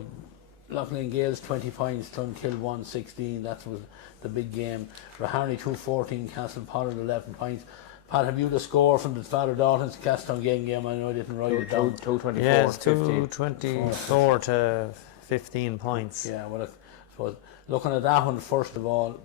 Loughlin Gaels 20 points, Clonkill 116. That was the big game. Raharney 214, Castle Pollard 11 points. Pat, have you the score from the Father Dalton's Castletown game? I know I didn't write it down. 224. Yes, 224 to 15 points. Yeah, well, I suppose looking at that one, first of all,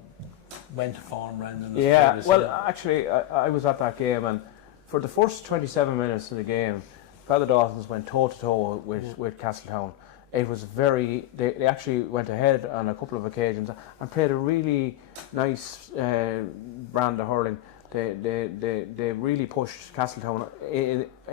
went to form, Brendan. Yeah, well, actually, I was at that game, and for the first 27 minutes of the game, Father Dalton's went toe-to-toe with Castletown. It was they actually went ahead on a couple of occasions and played a really nice brand of hurling. They really pushed Castletown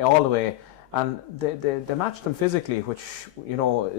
all the way, and they matched them physically, which, you know,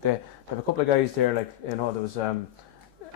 they have a couple of guys there, like, you know, there was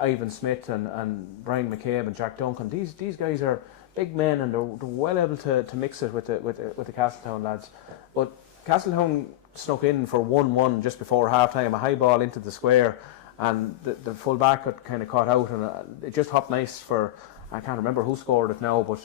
Ivan Smith and Brian McCabe and Jack Duncan. These guys are big men, and they're well able to mix it with the Castletown lads. But Castletown snuck in for 1-1 just before half time, a high ball into the square, and the full back got kind of caught out, and it just hopped nice for, I can't remember who scored it now, but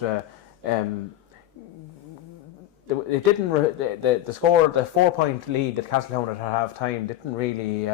it didn't the score, the 4-point lead that Castletown had at half time didn't really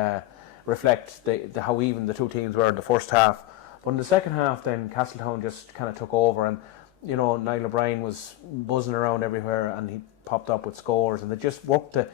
reflect how even the two teams were in the first half. But in the second half, then Castletown just kind of took over, and, you know, Niall O'Brien was buzzing around everywhere, and he popped up with scores, and they just worked the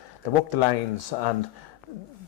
lines, and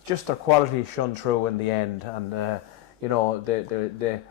just their quality shone through in the end. And you know, the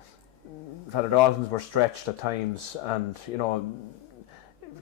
Father Daltons were stretched at times, and, you know,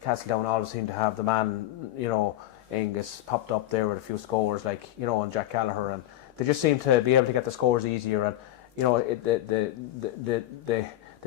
Castletown always seemed to have the man, you know, Angus popped up there with a few scores, like, you know, and Jack Gallagher, and they just seemed to be able to get the scores easier, and, you know, they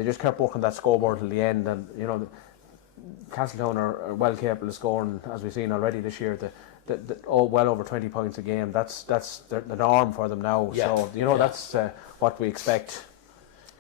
just kept working that scoreboard till the end, and, you know, Castletown are well capable of scoring, as we've seen already this year. Well over 20 points a game. That's the norm for them now. Yeah. So, you know, that's what we expect.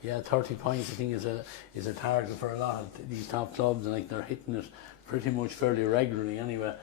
Yeah, 30 points I think is a target for a lot of these top clubs, and like they're hitting it pretty much fairly regularly anyway.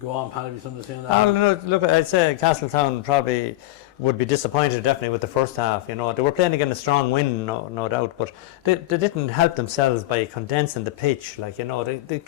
Go on, Paddy, something to say on that? Oh, look, I'd say Castletown probably would be disappointed definitely with the first half. They were playing against a strong wind, no doubt, but they didn't help themselves by condensing the pitch. Like, they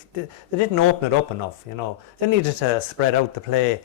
didn't open it up enough. They needed to spread out the play.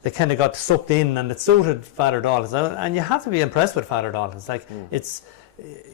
They kind of got sucked in, and it suited Father Dalton's. And you have to be impressed with Father Dalton's. Like, it's,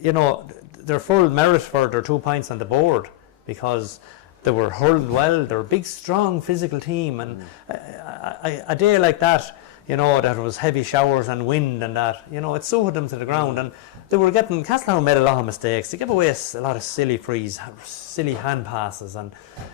they're full merit for their 2 points on the board because they were hurled well. They're a big, strong, physical team, and a day like that, that was heavy showers and wind and that, it suited them to the ground. And they were getting, Castletown made a lot of mistakes. They gave away a lot of silly frees, silly hand passes, and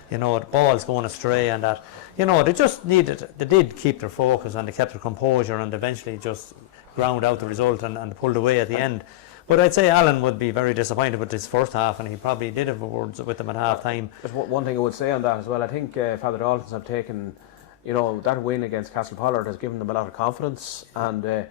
the balls going astray and that. They did keep their focus, and they kept their composure, and eventually just ground out the result and pulled away at the end. But I'd say Alan would be very disappointed with this first half, and he probably did have words with them at half time. But one thing I would say on that as well, I think Father Dalton's have taken, that win against Castlepollard has given them a lot of confidence, and they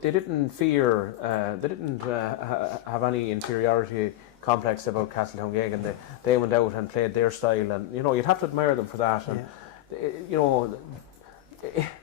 didn't fear, they didn't have any inferiority complex about Castletown Gagan. They went out and played their style, and you'd have to admire them for that. And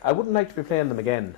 I wouldn't like to be playing them again.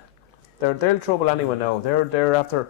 They're trouble anyway now. They're after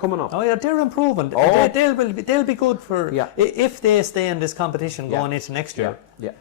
coming up. Oh yeah, they're improving. Oh. They'll be good for if they stay in this competition going into next year. Yeah.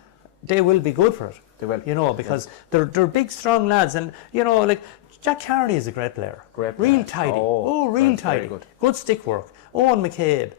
They will be good for it. They will. Because they're big, strong lads, and like Jack Carney is a great player. Real tidy. Real tidy. Good stick work. Owen McCabe.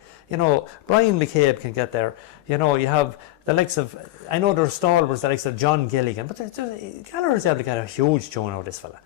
Brian McCabe can get there. You have the likes of, I know there's stalwarts, the likes of John Gilligan, but Gallagher is able to get a huge tune out of this fella.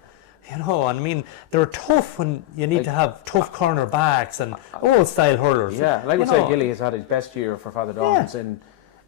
And I mean, they're tough when you need to have tough corner backs and old style hurlers. Yeah, like we say, Gilly has had his best year for Father Dalton's in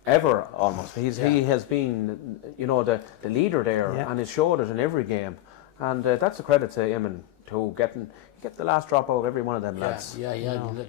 ever almost. He has been, the leader there, and he's showed it in every game. And that's a credit to him and to get the last drop out of every one of them lads. Yeah,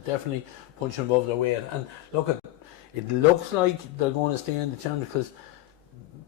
definitely punching above their weight. And look, it looks like they're going to stay in the challenge because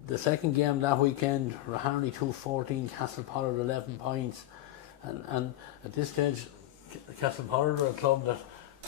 the second game that weekend, Raharney 2-14, Castlepollard 11 points, and at this stage, Castlepollard are a club that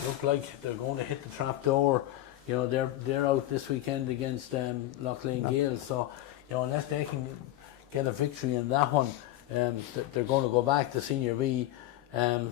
look like they're going to hit the trap door. They're out this weekend against Loughlane Gaels, so unless they can get a victory in that one, they're going to go back to Senior B. Pat,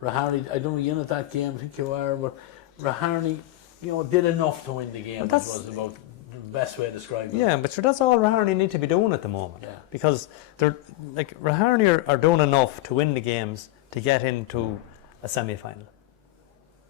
Raharney, I don't know you in at that game, I think you are, but Raharney, did enough to win the game. That was about the best way to describe it. Yeah, but sure, that's all Raharney need to be doing at the moment. Yeah. Because they're like Raharney are doing enough to win the games to get into a semi-final,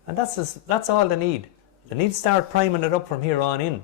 and that's all they need. They need to start priming it up from here on in,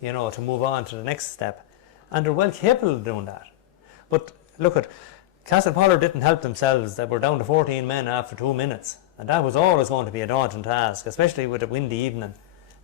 to move on to the next step, and they're well capable of doing that. But look at Castlepollard didn't help themselves. They were down to 14 men after 2 minutes, and that was always going to be a daunting task, especially with a windy evening.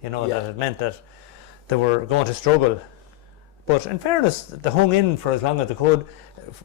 That it meant that they were going to struggle. But in fairness, they hung in for as long as they could.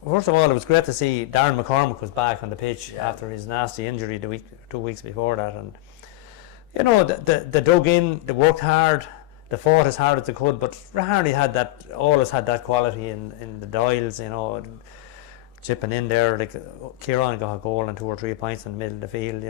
First of all, it was great to see Darren McCormick was back on the pitch after his nasty injury 2 weeks before that. And they dug in, they worked hard, they fought as hard as they could. But Raharney always had that quality in the Doyles, chipping in there. Like Kieran got a goal and 2 or 3 points in the middle of the field.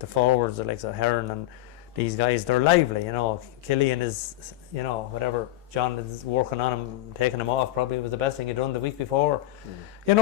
The forwards, the likes of Heron and these guys, they're lively. Killian is, whatever John is working on him, taking him off, probably was the best thing he'd done the week before. They're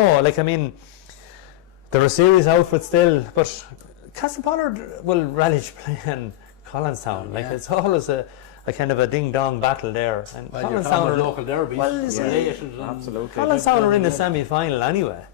a serious outfit still, but Castlepollard will relish playing Collinstown. It's always a kind of a ding-dong battle there. And Collinstown are local derbies. Absolutely. Collinstown are in the semi-final anyway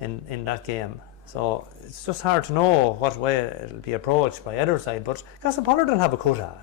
in that game. So it's just hard to know what way it'll be approached by either side, but Castlepollard will have a cut at it.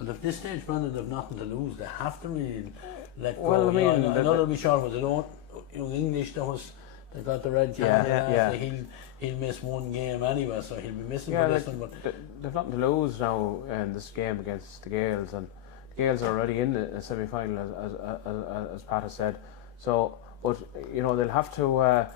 Well, at this stage, Brendan, they've nothing to lose. They have to really let go. Well, I know they'll be short, but they don't. English, they got the red card. He'll miss 1 game anyway, so he'll be missing for this one. But they've nothing to lose now in this game against the Gaels, and the Gaels are already in the semi-final, as Pat has said. So, but they'll have to.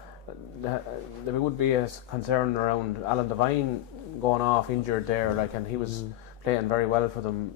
There would be a concern around Alan Devine going off injured there, and he was playing very well for them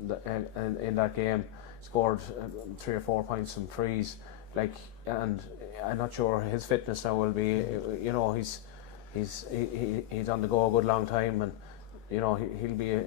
in that game. Scored 3 or 4 points from frees, and I'm not sure his fitness now will be. He's on the go a good long time, and he'll be.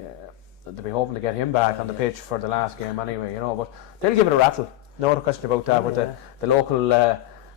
They'll be hoping to get him back on the pitch for the last game anyway. But they'll give it a rattle. no other question about that. But the local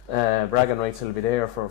bragging rights will be there for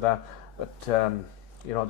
that. But you know,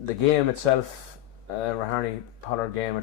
the game itself, Raharney Pollard game,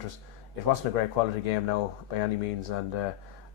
it wasn't a great quality game now by any means. And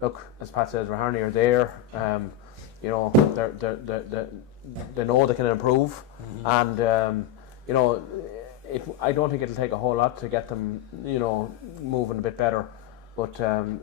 look, as Pat says, Raharney are there. You know, they know they can improve, and you know, I don't think it'll take a whole lot to get them, you know, moving a bit better. But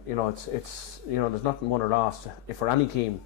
you know, it's you know, there's nothing won or lost if for any team.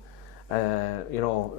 You know,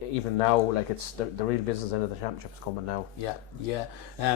even now, like it's the real business end of the championship is coming now. Yeah.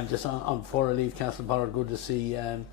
Just on before I leave Castlepollard, good to see a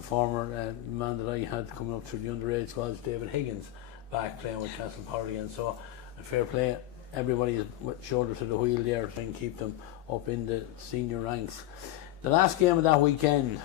former man that I had coming up through the underage squads, David Higgins, back playing with Castlepollard again. So fair play, everybody is with shoulder to the wheel there, trying to keep them up in the senior ranks. The last game of that weekend,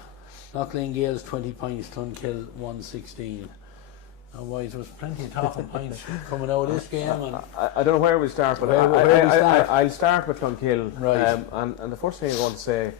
Loughlane Gaels 20 points, Clonkill 116. Otherwise, there was plenty of talking points coming out of this game. And I don't know where we start, but I'll start with Clonkill. Right. And the first thing I want to say,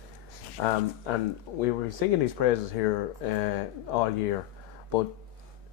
and we were singing these praises here all year, but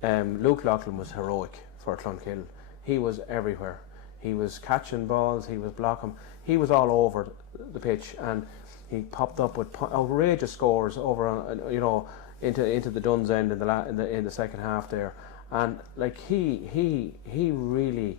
Luke Loughlin was heroic for Clonkill. He was everywhere. He was catching balls, he was blocking, he was all over the pitch, and he popped up with outrageous scores over on, you know, into the Duns end in the second half there. And like he really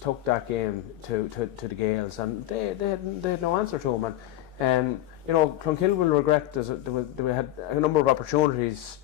took that game to the Gaels, and they had no answer to him. And you know, Clonkill will regret they had a number of opportunities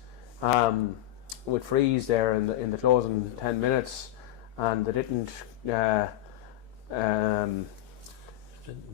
with frees there in the closing 10 minutes, and they didn't.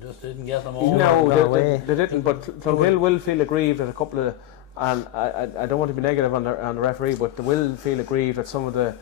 Just didn't get them over. No, they didn't. But Clonkill will feel aggrieved at a couple of. And I don't want to be negative on the referee, but they will feel aggrieved at some of the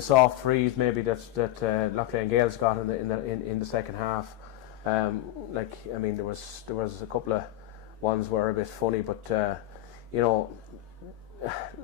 soft frees maybe that Loughlane Gaels got in the second half. Like, I mean, there was a couple of ones were a bit funny, but you know,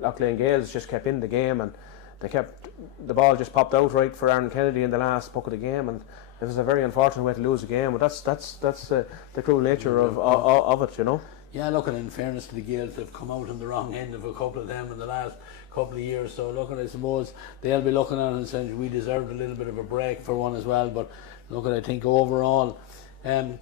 Loughlane Gaels just kept in the game, and the ball just popped out right for Aaron Kennedy in the last puck of the game, and it was a very unfortunate way to lose a game. But that's the cruel nature of it, you know. Yeah, look, and in fairness to the Gaels, they've come out on the wrong end of a couple of them in the last couple of years. So, look, I suppose they'll be looking at it and saying we deserved a little bit of a break for one as well. But look, I think overall, it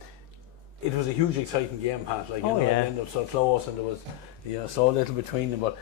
was a huge, exciting game, Pat. Like, it ended up so close, and there was, you know, so little between them. But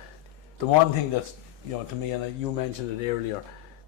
the one thing that's, you know, to me, and you mentioned it earlier,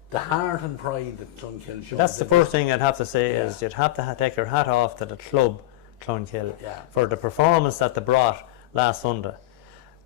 the heart and pride that Clonkill showed. That's the first thing I'd have to say is you'd have to take your hat off to the club, Clonkill, for the performance that they brought last Sunday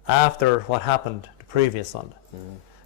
after what happened the previous Sunday.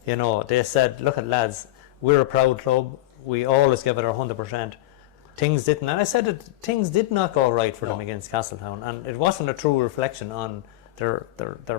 You know, they said, look at lads, we're a proud club, we always give it our 100%. Things didn't, and I said that things did not go right for them against Castletown, and it wasn't a true reflection on their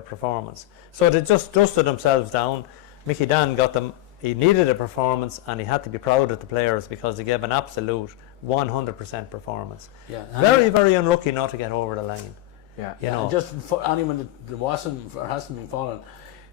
performance. So they just dusted themselves down. Mickey Dan got them. He needed a performance, and he had to be proud of the players because they gave an absolute 100% performance. Yeah, very, very unlucky not to get over the line. Yeah, you know. And just for anyone that wasn't or hasn't been following,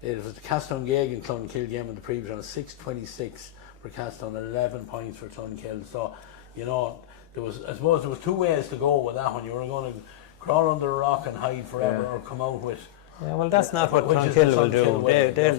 it was the Castletown Gael and Clonkill game in the previous round, 6-26 for Castletown, 11 points for Clonkill. So, you know, I suppose there was two ways to go with that one. You were going to crawl under a rock and hide forever, or come out with. Yeah, well, that's not what Clonkill will do.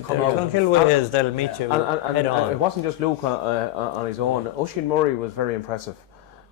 Clonkill will is they'll meet you head on. It wasn't just Luke on his own. Oisin Murray was very impressive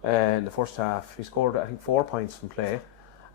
in the first half. He scored, I think, 4 points from play,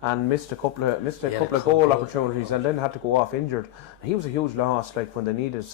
and missed a couple of goal opportunities, and then had to go off injured. He was a huge loss, like when they needed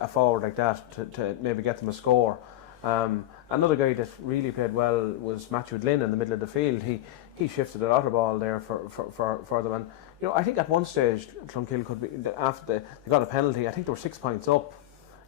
a forward like that to maybe get them a score. Another guy that really played well was Matthew Lynn in the middle of the field. He shifted a lot of ball there for them. And you know, I think at one stage Clonkill could be, after they got a penalty, I think they were 6 points up.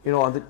You know, and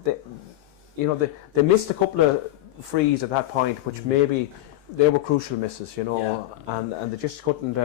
they missed a couple of frees at that point, which maybe they were crucial misses, you know, and they just couldn't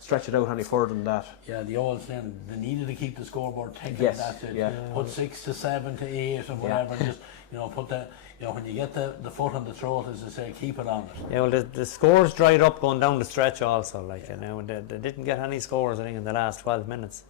stretch it out any further than that. Yeah, the old saying, they needed to keep the scoreboard ticking. That's it. Put 6 to 7 to 8 or whatever, and just, you know, put the, you know, when you get the foot on the throat, as they say, keep it on it. Yeah, well, the scores dried up going down the stretch also, like, you know, and they didn't get any scores, I think, in the last 12 minutes,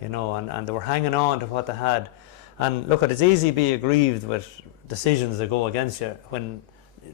you know, and they were hanging on to what they had. And look, it's easy to be aggrieved with decisions that go against you when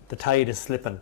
the tide is slipping,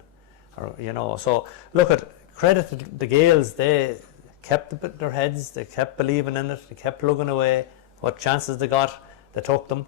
or, you know. So look, at credit to the Gaels, they kept their heads, they kept believing in it, they kept plugging away. What chances they got, they took them,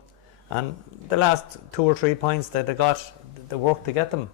And the last 2 or 3 points that they got, they worked to get them,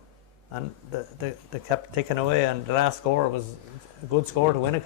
and they kept ticking away. And the last score was a good score to win a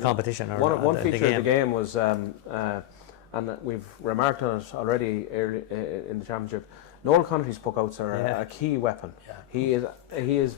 competition. Or one the feature game. of the game was, and we've remarked on it already early in the championship. Noel Connery's puckouts are a key weapon. Yeah. He is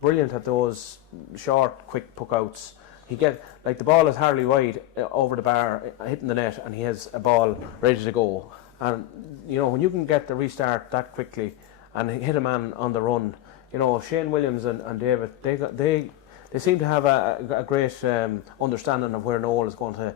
brilliant at those short, quick puckouts. The ball is hardly wide over the bar, hitting the net, and he has a ball ready to go. And when you can get the restart that quickly and hit a man on the run, Shane Williams and David, they seem to have a great understanding of where Noel is going to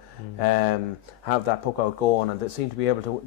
have that puck out going, and they seem to be able to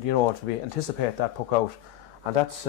anticipate that puck out, and that's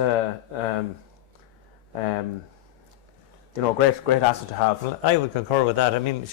great asset to have. Well, I would concur with that. I mean,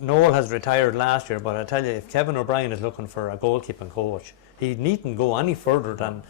Noel has retired last year, but I tell you, if Kevin O'Brien is looking for a goalkeeping coach, he needn't go any further than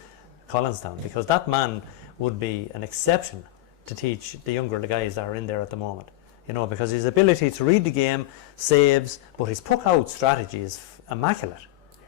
Collinstown, because that man would be an exception to teach the younger guys that are in there at the moment. Because his ability to read the game, saves, but his puck-out strategy is immaculate.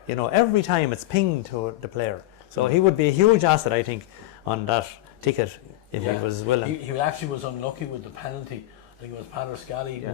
Every time it's pinged to the player. So he would be a huge asset, I think, on that ticket if he was willing. He actually was unlucky with the penalty. I think it was Pater Scally,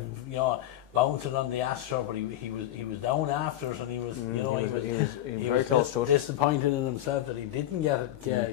bounced it on the Astor, but he was down after it, and he was very close to it. Disappointed in himself that he didn't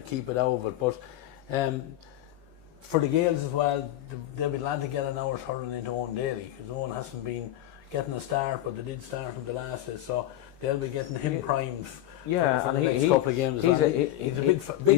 keep it out of it. But for the Gaels as well, they'll be glad to get an hour's hurling into Owen Daly, because Owen hasn't been getting a start, but they did start him the last day, so they'll be getting him primed for the next couple of games. He's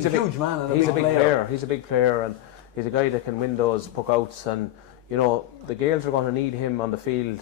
a huge man and he's a big player. He's a big player, and he's a guy that can win those puck-outs, and the Gaels are going to need him on the field,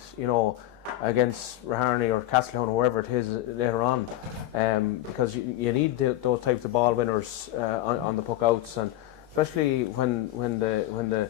against Raharney or Castletown or whoever it is later on, because you need those types of ball winners on the puck-outs, and especially when the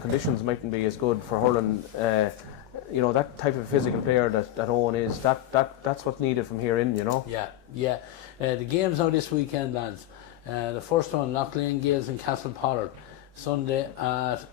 conditions mightn't be as good for hurling. That type of physical player that Owen is, that's what's needed from here in. Yeah. The games now this weekend, lads. The first one, Loughlane Gaels and Castle Pollard, Sunday at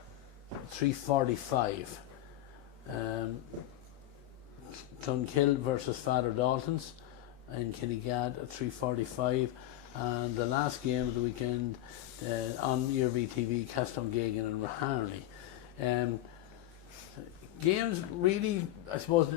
3:45. Clonkill versus Father Dalton's in Kinnegad at 3:45, and the last game of the weekend on Iarmhi TV, Castletown Gagan and Raharney. Games really, I suppose,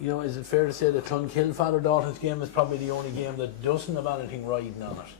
is it fair to say that Clonkill Father Dalton's game is probably the only game that doesn't have anything riding on it?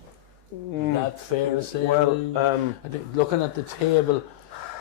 Is that fair to say? Well, I think looking at the table,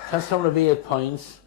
Castletown have 8 points,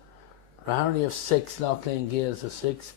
Raharney have 6, Loughlane Gaels have 6,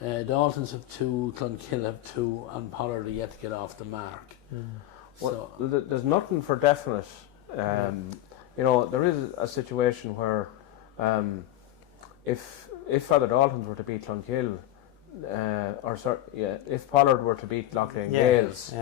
Dalton's have 2, Clonkill have 2, and Pollard are yet to get off the mark. Well, there's nothing for definite. There is a situation where if Father Dalton's were to beat Clonkill, if Pollard were to beat Loughlane Gaels,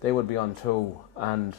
they would be on 2, and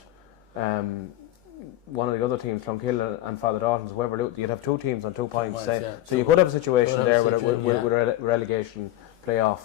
one of the other teams, Clonkill and Father Dalton's, whoever, you'd have 2 teams on 2 points. So you could have a situation there with a relegation playoff.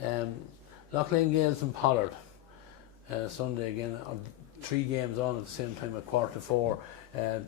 Loughlane Gaels and Pollard, Sunday again, 3 games on at the same time at 3:45.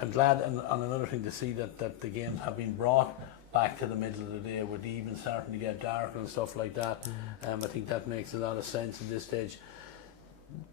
I'm glad, and another thing, to see that the games have been brought back to the middle of the day, with the evening starting to get darker and stuff like that. I think that makes a lot of sense at this stage.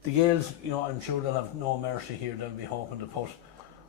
The Gaels, I'm sure they'll have no mercy here. They'll be hoping to put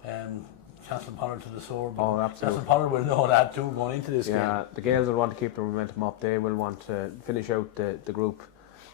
Castle Pollard to the sword. Oh, absolutely. Castle Pollard will know that too going into this game. Yeah, the Gaels will want to keep the momentum up. They will want to finish out the group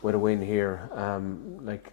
with a win here.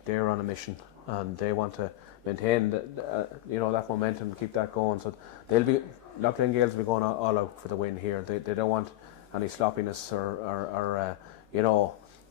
They're on a mission, and they want to maintain that momentum and keep that going. So Loughlane Gaels will be going all out for the win here. They don't want any sloppiness or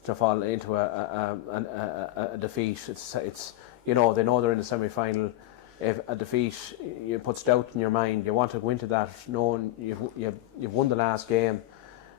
to fall into a defeat. It's they know they're in the semi-final. If a defeat, you put doubt in your mind. You want to go into that knowing you've won the last game.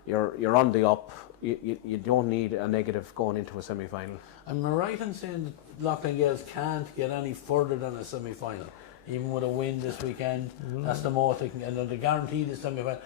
You're on the up. You don't need a negative going into a semi-final. Am I right in saying that Loughlane Gaels can't get any further than a semi-final, even with a win this weekend? That's the most they can, and they're guaranteed a semi-final.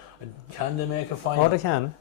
Can they make a final? Oh, they can.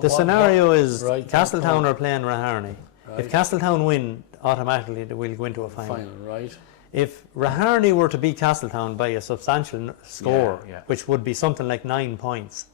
The scenario is Castletown are playing Raharney. Right. If Castletown win, automatically they will go into a final. Right. If Raharney were to beat Castletown by a substantial score, which would be something like 9 points,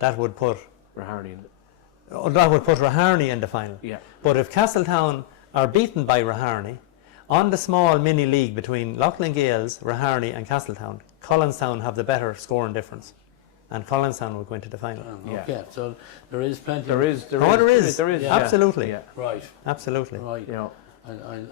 that would put Raharney that would put Raharney in the final. Yeah. But if Castletown are beaten by Raharney, on the small mini league between Loughlin Gaels, Raharney and Castletown, Collinstown have the better scoring difference. And Collinstown will go into the final. Okay, so there is plenty. There is. Yeah. Absolutely. Yeah. Right. Absolutely. Right. You know,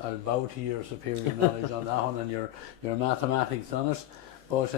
I'll bow to your superior knowledge on that one and your mathematics on it. But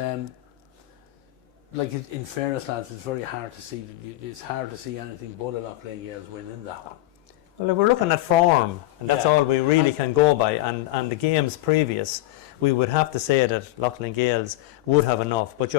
like in fairness, lads, it's very hard to see. It's hard to see anything but a Loughlin Gaels win in that one. Well, if we're looking at form, and that's Yeah. all we really can go by, and the games previous, we would have to say that Loughlin Gaels would have enough. But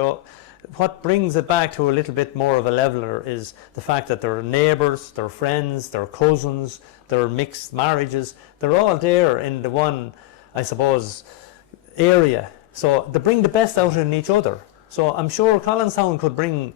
what brings it back to a little bit more of a leveler is the fact that they're neighbours, they're friends, they're cousins, they're mixed marriages. They're all there in the one, I suppose, area. So they bring the best out in each other. So I'm sure Collinstown could bring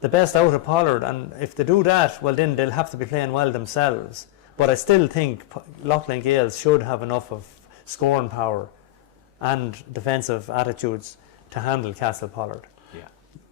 the best out of Pollard, and if they do that, well then they'll have to be playing well themselves. But I still think Loughlin Gaels should have enough of scoring power and defensive attitudes to handle Castle Pollard.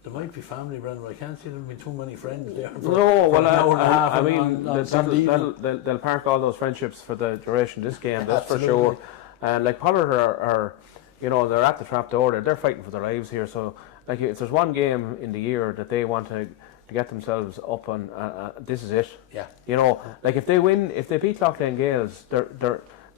There might be family, Brendan, but I can't see there be too many friends there. no, well, an hour and a half I on- mean, on Sunday evening. they'll park all those friendships for the duration of this game. That's for Absolutely. sure. And like Pollard are, you know, they're at the trap door. They're fighting for their lives here. So, like, if there's one game in the year that they want to get themselves up on, this is it. Yeah. You know, like if they win, if they beat Loughlin Gaels, they're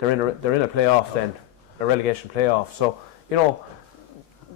in a playoff then, a relegation playoff. So, you know,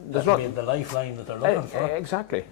there's That'll not be the lifeline that they're looking for. exactly.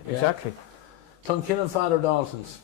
Clonkill and Father Dalton's.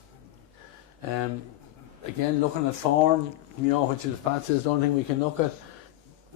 Again, looking at form, you know, which is Pat says, the only thing we can look at.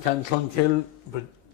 Can Clonkill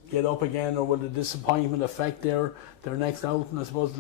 get up again, or will the disappointment affect their next outing? I suppose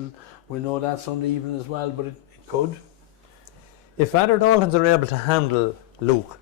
we'll know that Sunday evening as well, but it could. If Father Daltons are able to handle Luke,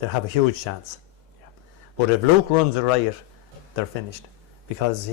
they'll have a huge chance. Yeah. But if Luke runs a riot, they're finished. Because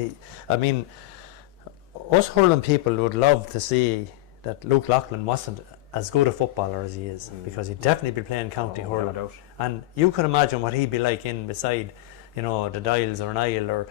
us hurling people would love to see that Luke Loughlin wasn't as good a footballer as he is, because he'd definitely be playing county hurling. No doubt. And you can imagine what he'd be like in beside, you know, the Dials or Niall or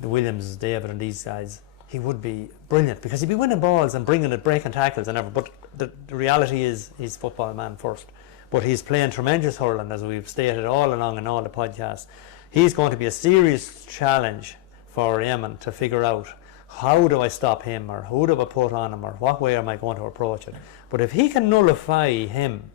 the Williams, David and these guys. He would be brilliant because he'd be winning balls and bringing it, breaking tackles and everything. But the reality is he's football man first. But he's playing tremendous hurling, as we've stated all along in all the podcasts. He's going to be a serious challenge for Eamon to figure out, how do I stop him, or who do I put on him, or what way am I going to approach it. But if he can nullify him,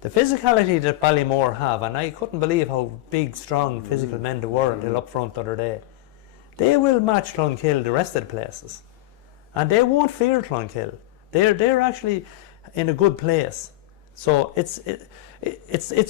the physicality that Ballymore have, and I couldn't believe how big, strong, physical men they were until up front the other day, they will match Clonkill the rest of the places, and they won't fear Clonkill. They're actually in a good place. So it's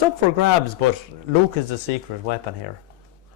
up for grabs, but Luke is the secret weapon here.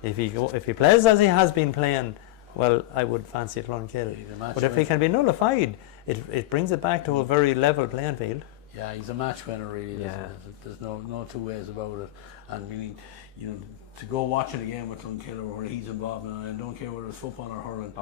If he plays as he has been playing, well, I would fancy Clonkill. But if he can be nullified, it brings it back to a very level playing field. Yeah, he's a match winner, really. Yeah. There's no two ways about it. And meaning, you know, to go watching a game with Clonkill where he's involved in, and I don't care whether it's football or hurling.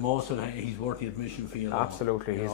Most of the time, he's worth the admission fee. Absolutely, he's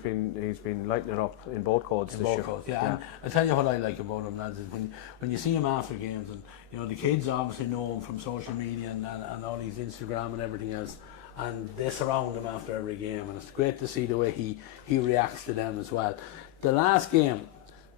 been lighting it up in both codes this year. Yeah, and I tell you what I like about him, lads, is when you see him after games, and you know the kids obviously know him from social media and all his Instagram and everything else, and they surround him after every game, and it's great to see the way he reacts to them as well. The last game,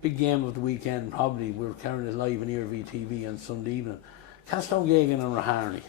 big game of the weekend, probably we're carrying it live on Iarmhi TV on Sunday evening. Castletown Gagan and Raharney.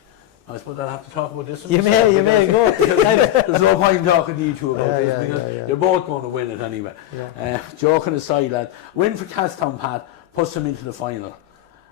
I suppose I'll have to talk about this one. You may go. There's no point in talking to you two about this because yeah. you're both going to win it anyway. Yeah. Joking aside, lad, win for Castletown, Pat, puts them into the final,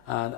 and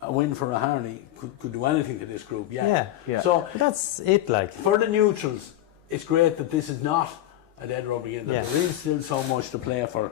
a win for Raharney could do anything to this group. Yeah. So that's it. Like, for the neutrals, it's great that this is not a dead rubber game. That there is still so much to play for.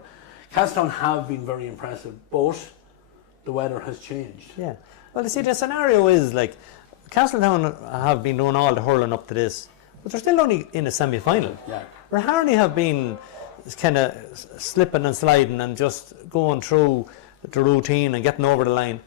Castletown have been very impressive, but the weather has changed. Yeah. Well, you see, the scenario is like Castletown have been doing all the hurling up to this, but they're still only in a semi-final. Yeah. Raharney have been kind of slipping and sliding and just going through the routine and getting over the line,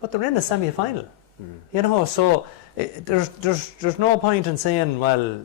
but they're in a semi-final. You know, so there's no point in saying, well,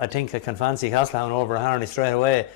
I think I can fancy Castletown over Raharney straight away,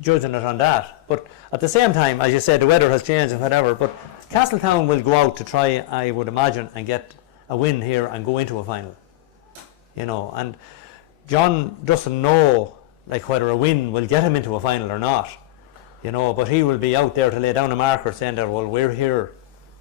judging it on that. But at the same time, as you said, the weather has changed and whatever, but Castletown will go out to try, I would imagine, and get a win here and go into a final. You know, and John doesn't know like whether a win will get him into a final or not. but he will be out there to lay down a marker saying that, well, we're here.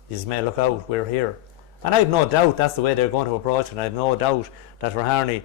You may look out, we're here. And I've no doubt that's the way they're going to approach it. I've no doubt that Raharney,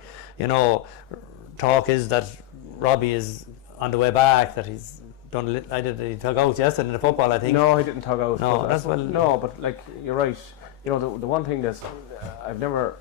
talk is that Robbie is on the way back, that he's done. He took out yesterday in the football, I think. No, he didn't tug out. No, that's well. No, but like you're right. The one thing that's I've never,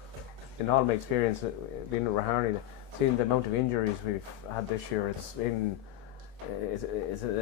in all my experience being at Raharney, seen the amount of injuries we've had this year. It's an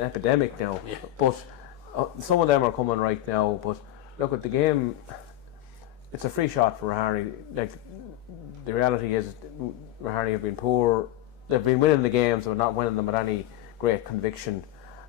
epidemic now. Yeah. But some of them are coming right now. But look at the game. It's a free shot for Raharney. Like the reality is, Raharney have been poor. They've been winning the games, but not winning them with any great conviction.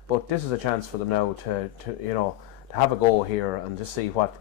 But this is a chance for them now to have a go here and just see what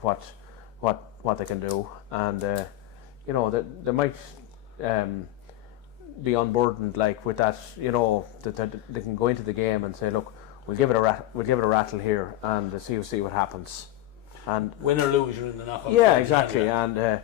they can do. And they might be unburdened like with that. That they can go into the game and say, look, we'll give it a rattle here and see what happens. And win or lose, you're in the knockout. Yeah, exactly. And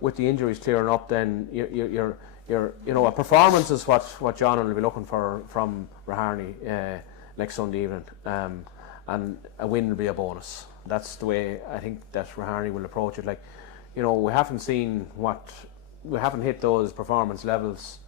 with the injuries clearing up, then you're a performance is what John will be looking for from Raharney next Sunday evening, and a win will be a bonus. That's the way I think that Raharney will approach it. Like, we haven't hit those performance levels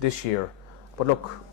this year, but look,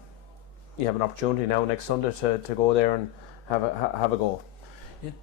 you have an opportunity now next Sunday to go there and have a go.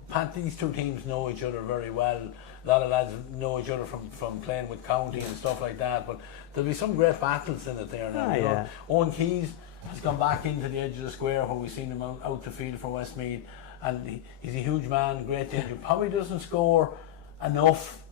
Pat, these two teams know each other very well. A lot of lads know each other from playing with county and stuff like that, but there'll be some great battles in it there now. Yeah. Owen Keys has gone back into the edge of the square where we've seen him out the field for Westmeath, and he's a huge man, great danger. Probably doesn't score enough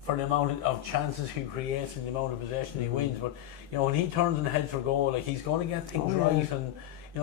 for the amount of chances he creates and the amount of possession he wins, but when he turns and heads for goal, like, he's going to get things right, and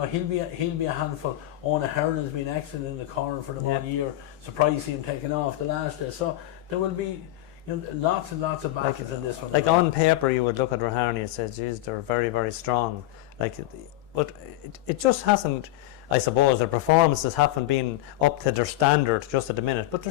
he'll be a handful. Owen Hurling's been excellent in the corner for them all year. Surprised to see him taking off the last day. So there will be lots and lots of battles in this one. Like on paper, you would look at Raharney and say, geez, they're very, very strong. But it just hasn't. I suppose their performances haven't been up to their standard just at the minute. But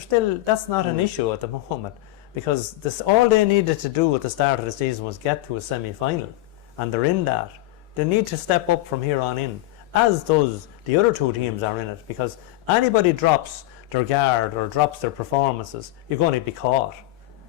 that's not an issue at the moment, because all they needed to do at the start of the season was get to a semi-final, and they're in that. They need to step up from here on in, as the other two teams are in it, because anybody drops their guard or drops their performances, you're going to be caught,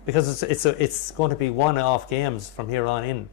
because it's going to be one-off games from here on in.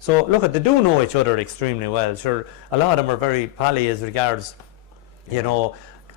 So look, they do know each other extremely well. Sure, a lot of them are very pally as regards,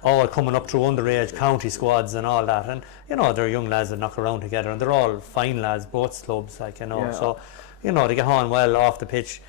all coming up through underage county squads and all that, and they're young lads that knock around together, and they're all fine lads, both clubs, So they get on well off the pitch.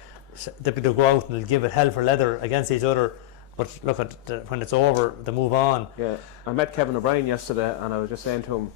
They go out and they'll give it hell for leather against each other, but look when it's over, they move on. Yeah, I met Kevin O'Brien yesterday, and I was just saying to him,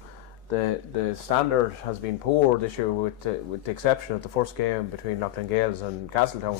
the standard has been poor this year, with the exception of the first game between Gaels and Castletown,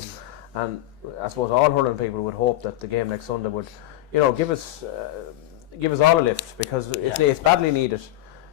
and I suppose all hurling people would hope that the game next Sunday would, give us all a lift, because it's badly needed.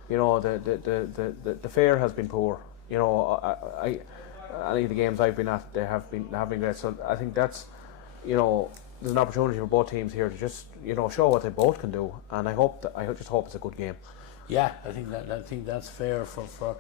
The fare has been poor. Any of the games I've been at, they have been great. So I think that's, there's an opportunity for both teams here to just, show what they both can do. And I just hope it's a good game. Yeah, I think that's fair for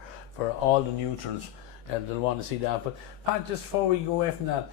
all the neutrals, and they'll want to see that. But Pat, just before we go away from that,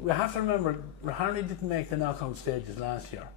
we have to remember Raharney didn't make the knockout stages last year.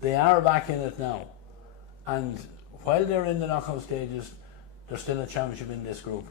They are back in it now, and while they're in the knockout stages, there's still a championship in this group.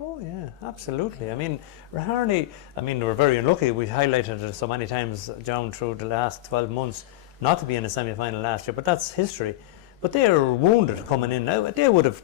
Oh yeah, absolutely. I mean, Raharney, they were very unlucky. We highlighted it so many times down through the last 12 months not to be in a semi-final last year, but that's history. But they are wounded coming in now. They would have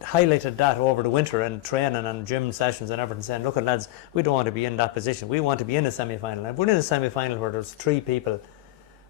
highlighted that over the winter and training and gym sessions and everything, saying, look, lads, we don't want to be in that position. We want to be in a semi-final. And if we're in a semi-final where there's three people,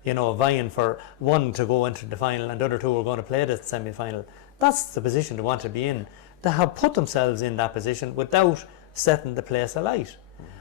vying for one to go into the final and the other two are going to play the semi-final, that's the position they want to be in. They have put themselves in that position without setting the place alight.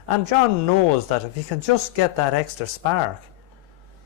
And John knows that if he can just get that extra spark,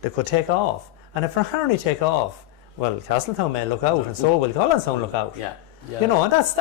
they could take off. And if Raharney take off, well, Castletown may look out, and so will Collinstown look out. Yeah. And that's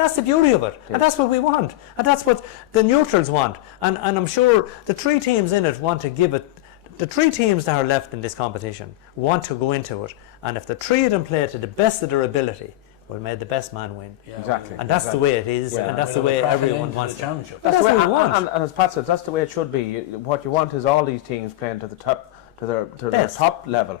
the beauty of it, and that's what we want, and that's what the neutrals want. And I'm sure the three teams in it want to give it. The three teams that are left in this competition want to go into it, and if the three of them play to the best of their ability, well, may the best man win. Yeah, Exactly. And that's the way it is, Yeah. and that's the We'll have way a cracking everyone end to wants the it. championship. That's the what way, we want. and as Pat said, that's the way it should be. What you want is all these teams playing to the top, to their Best. top level,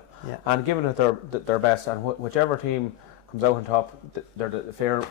Yeah. and giving it their best. And whichever team comes out on top, they're the fair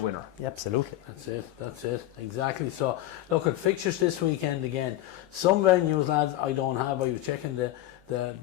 winner. Yeah, absolutely. That's it, exactly. So, look at fixtures this weekend again. Some venues, lads, I don't have. I was checking the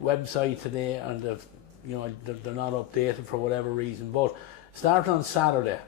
website today, and they're not updated for whatever reason. But starting on Saturday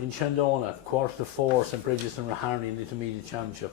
in Shandona, 4:15, St Bridget's and Raharney in the Intermediate Championship.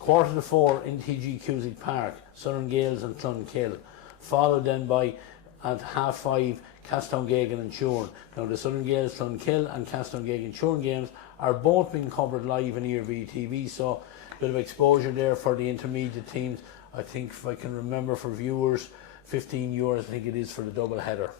4:15 in TG Cusick Park, Southern Gaels and Clonkill, followed then by at 5:30 Castletown, Gagan and Turin. Now the Southern Gaels, Clonkill and Castletown, Gagan, Turin games are both being covered live on Iarmhi TV, so a bit of exposure there for the intermediate teams. I think, if I can remember, for viewers, €15 I think it is for the double header.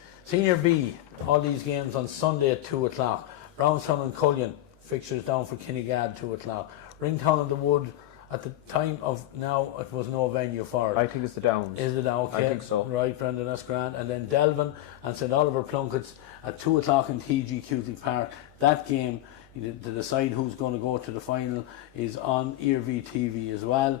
Senior B, all these games on Sunday at 2 o'clock. Brownstown and Cullion, fixtures down for Kinnegad, 2 o'clock. Ringtown and the Wood, at the time of now, it was no venue for it. I think it's the Downs. Is it okay? I think so. Right, Brendan, that's grand. And then Delvin and St Oliver Plunkets at 2 o'clock in TG Cusick Park. That game, to decide who's going to go to the final, is on Iarmhi TV as well.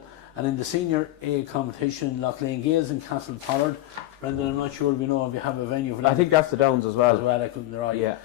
And in the Senior A competition, Loughlane Gaels and Castletown. Brendan, I'm not sure if you have a venue for that. I think that's the Downs as well. I couldn't, right. Yeah.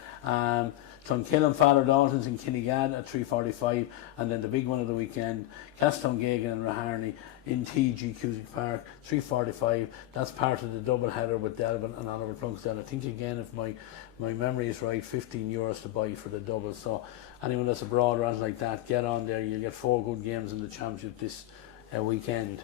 Clonkill and Father Dalton's in Kinnegad at 3:45, and then the big one of the weekend, Castletown, Gagan and Raharney in TG Cusick Park, 3:45. That's part of the double header with Delvin and Oliver Plunkstead. I think again, if my memory is right, €15 to buy for the double. So anyone that's abroad or anything like that, get on there. You'll get 4 good games in the championship this weekend.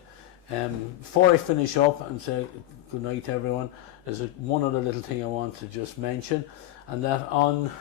Before I finish up and say good night to everyone, there's one other little thing I want to just mention, and that on,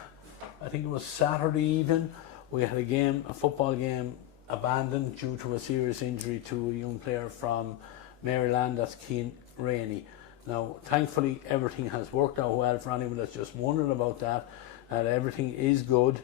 I think it was Saturday evening, we had a football game abandoned due to a serious injury to a young player from Maryland, that's Cian Rainey. Now, thankfully, everything has worked out well. For anyone that's just wondering about that, everything is good.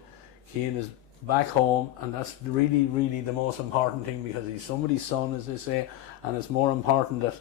Cian is back home, and that's really, really the most important thing, because he's somebody's son, as they say, and it's more important that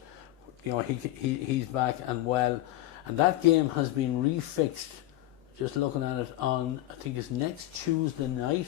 he's back and well. And that game has been refixed, just looking at it, on, I think it's next Tuesday night,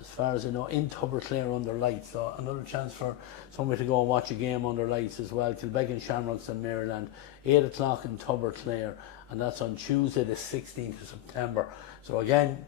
as far as I know, in Tubberclare under lights. So another chance for somebody to go and watch a game under lights as well. Kilbeg and Shamrocks in Maryland, 8 o'clock in Tubberclare, and that's on Tuesday the 16th of September. So again,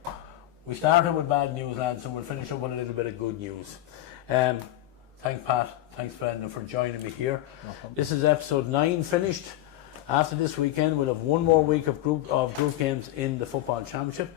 we started with bad news, lads, so we'll finish up with a little bit of good news. Thanks Pat, thanks Brendan for joining me here. No problem. This is episode 9 finished. After this weekend, we'll have one more week of group games in the football championship.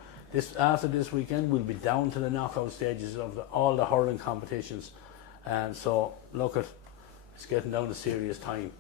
After this weekend, we'll be down to the knockout stages of all the hurling competitions. And so, look, it's getting down to serious time.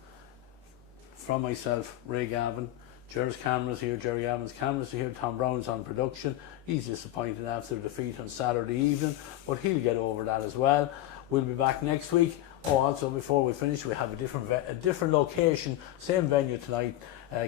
From myself, Ray Gavin, Jerry's cameras here, Jerry Gavin's cameras here, Tom Browne's on production. He's disappointed after the defeat on Saturday evening, but he'll get over that as well. We'll be back next week. Oh, also before we finish, we have a different location, same venue tonight,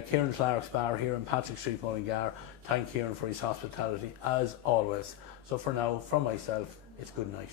Kieran Clark's Bar here in Patrick Street, Mullingar. Thank Kieran for his hospitality as always. So for now, from myself, it's good night.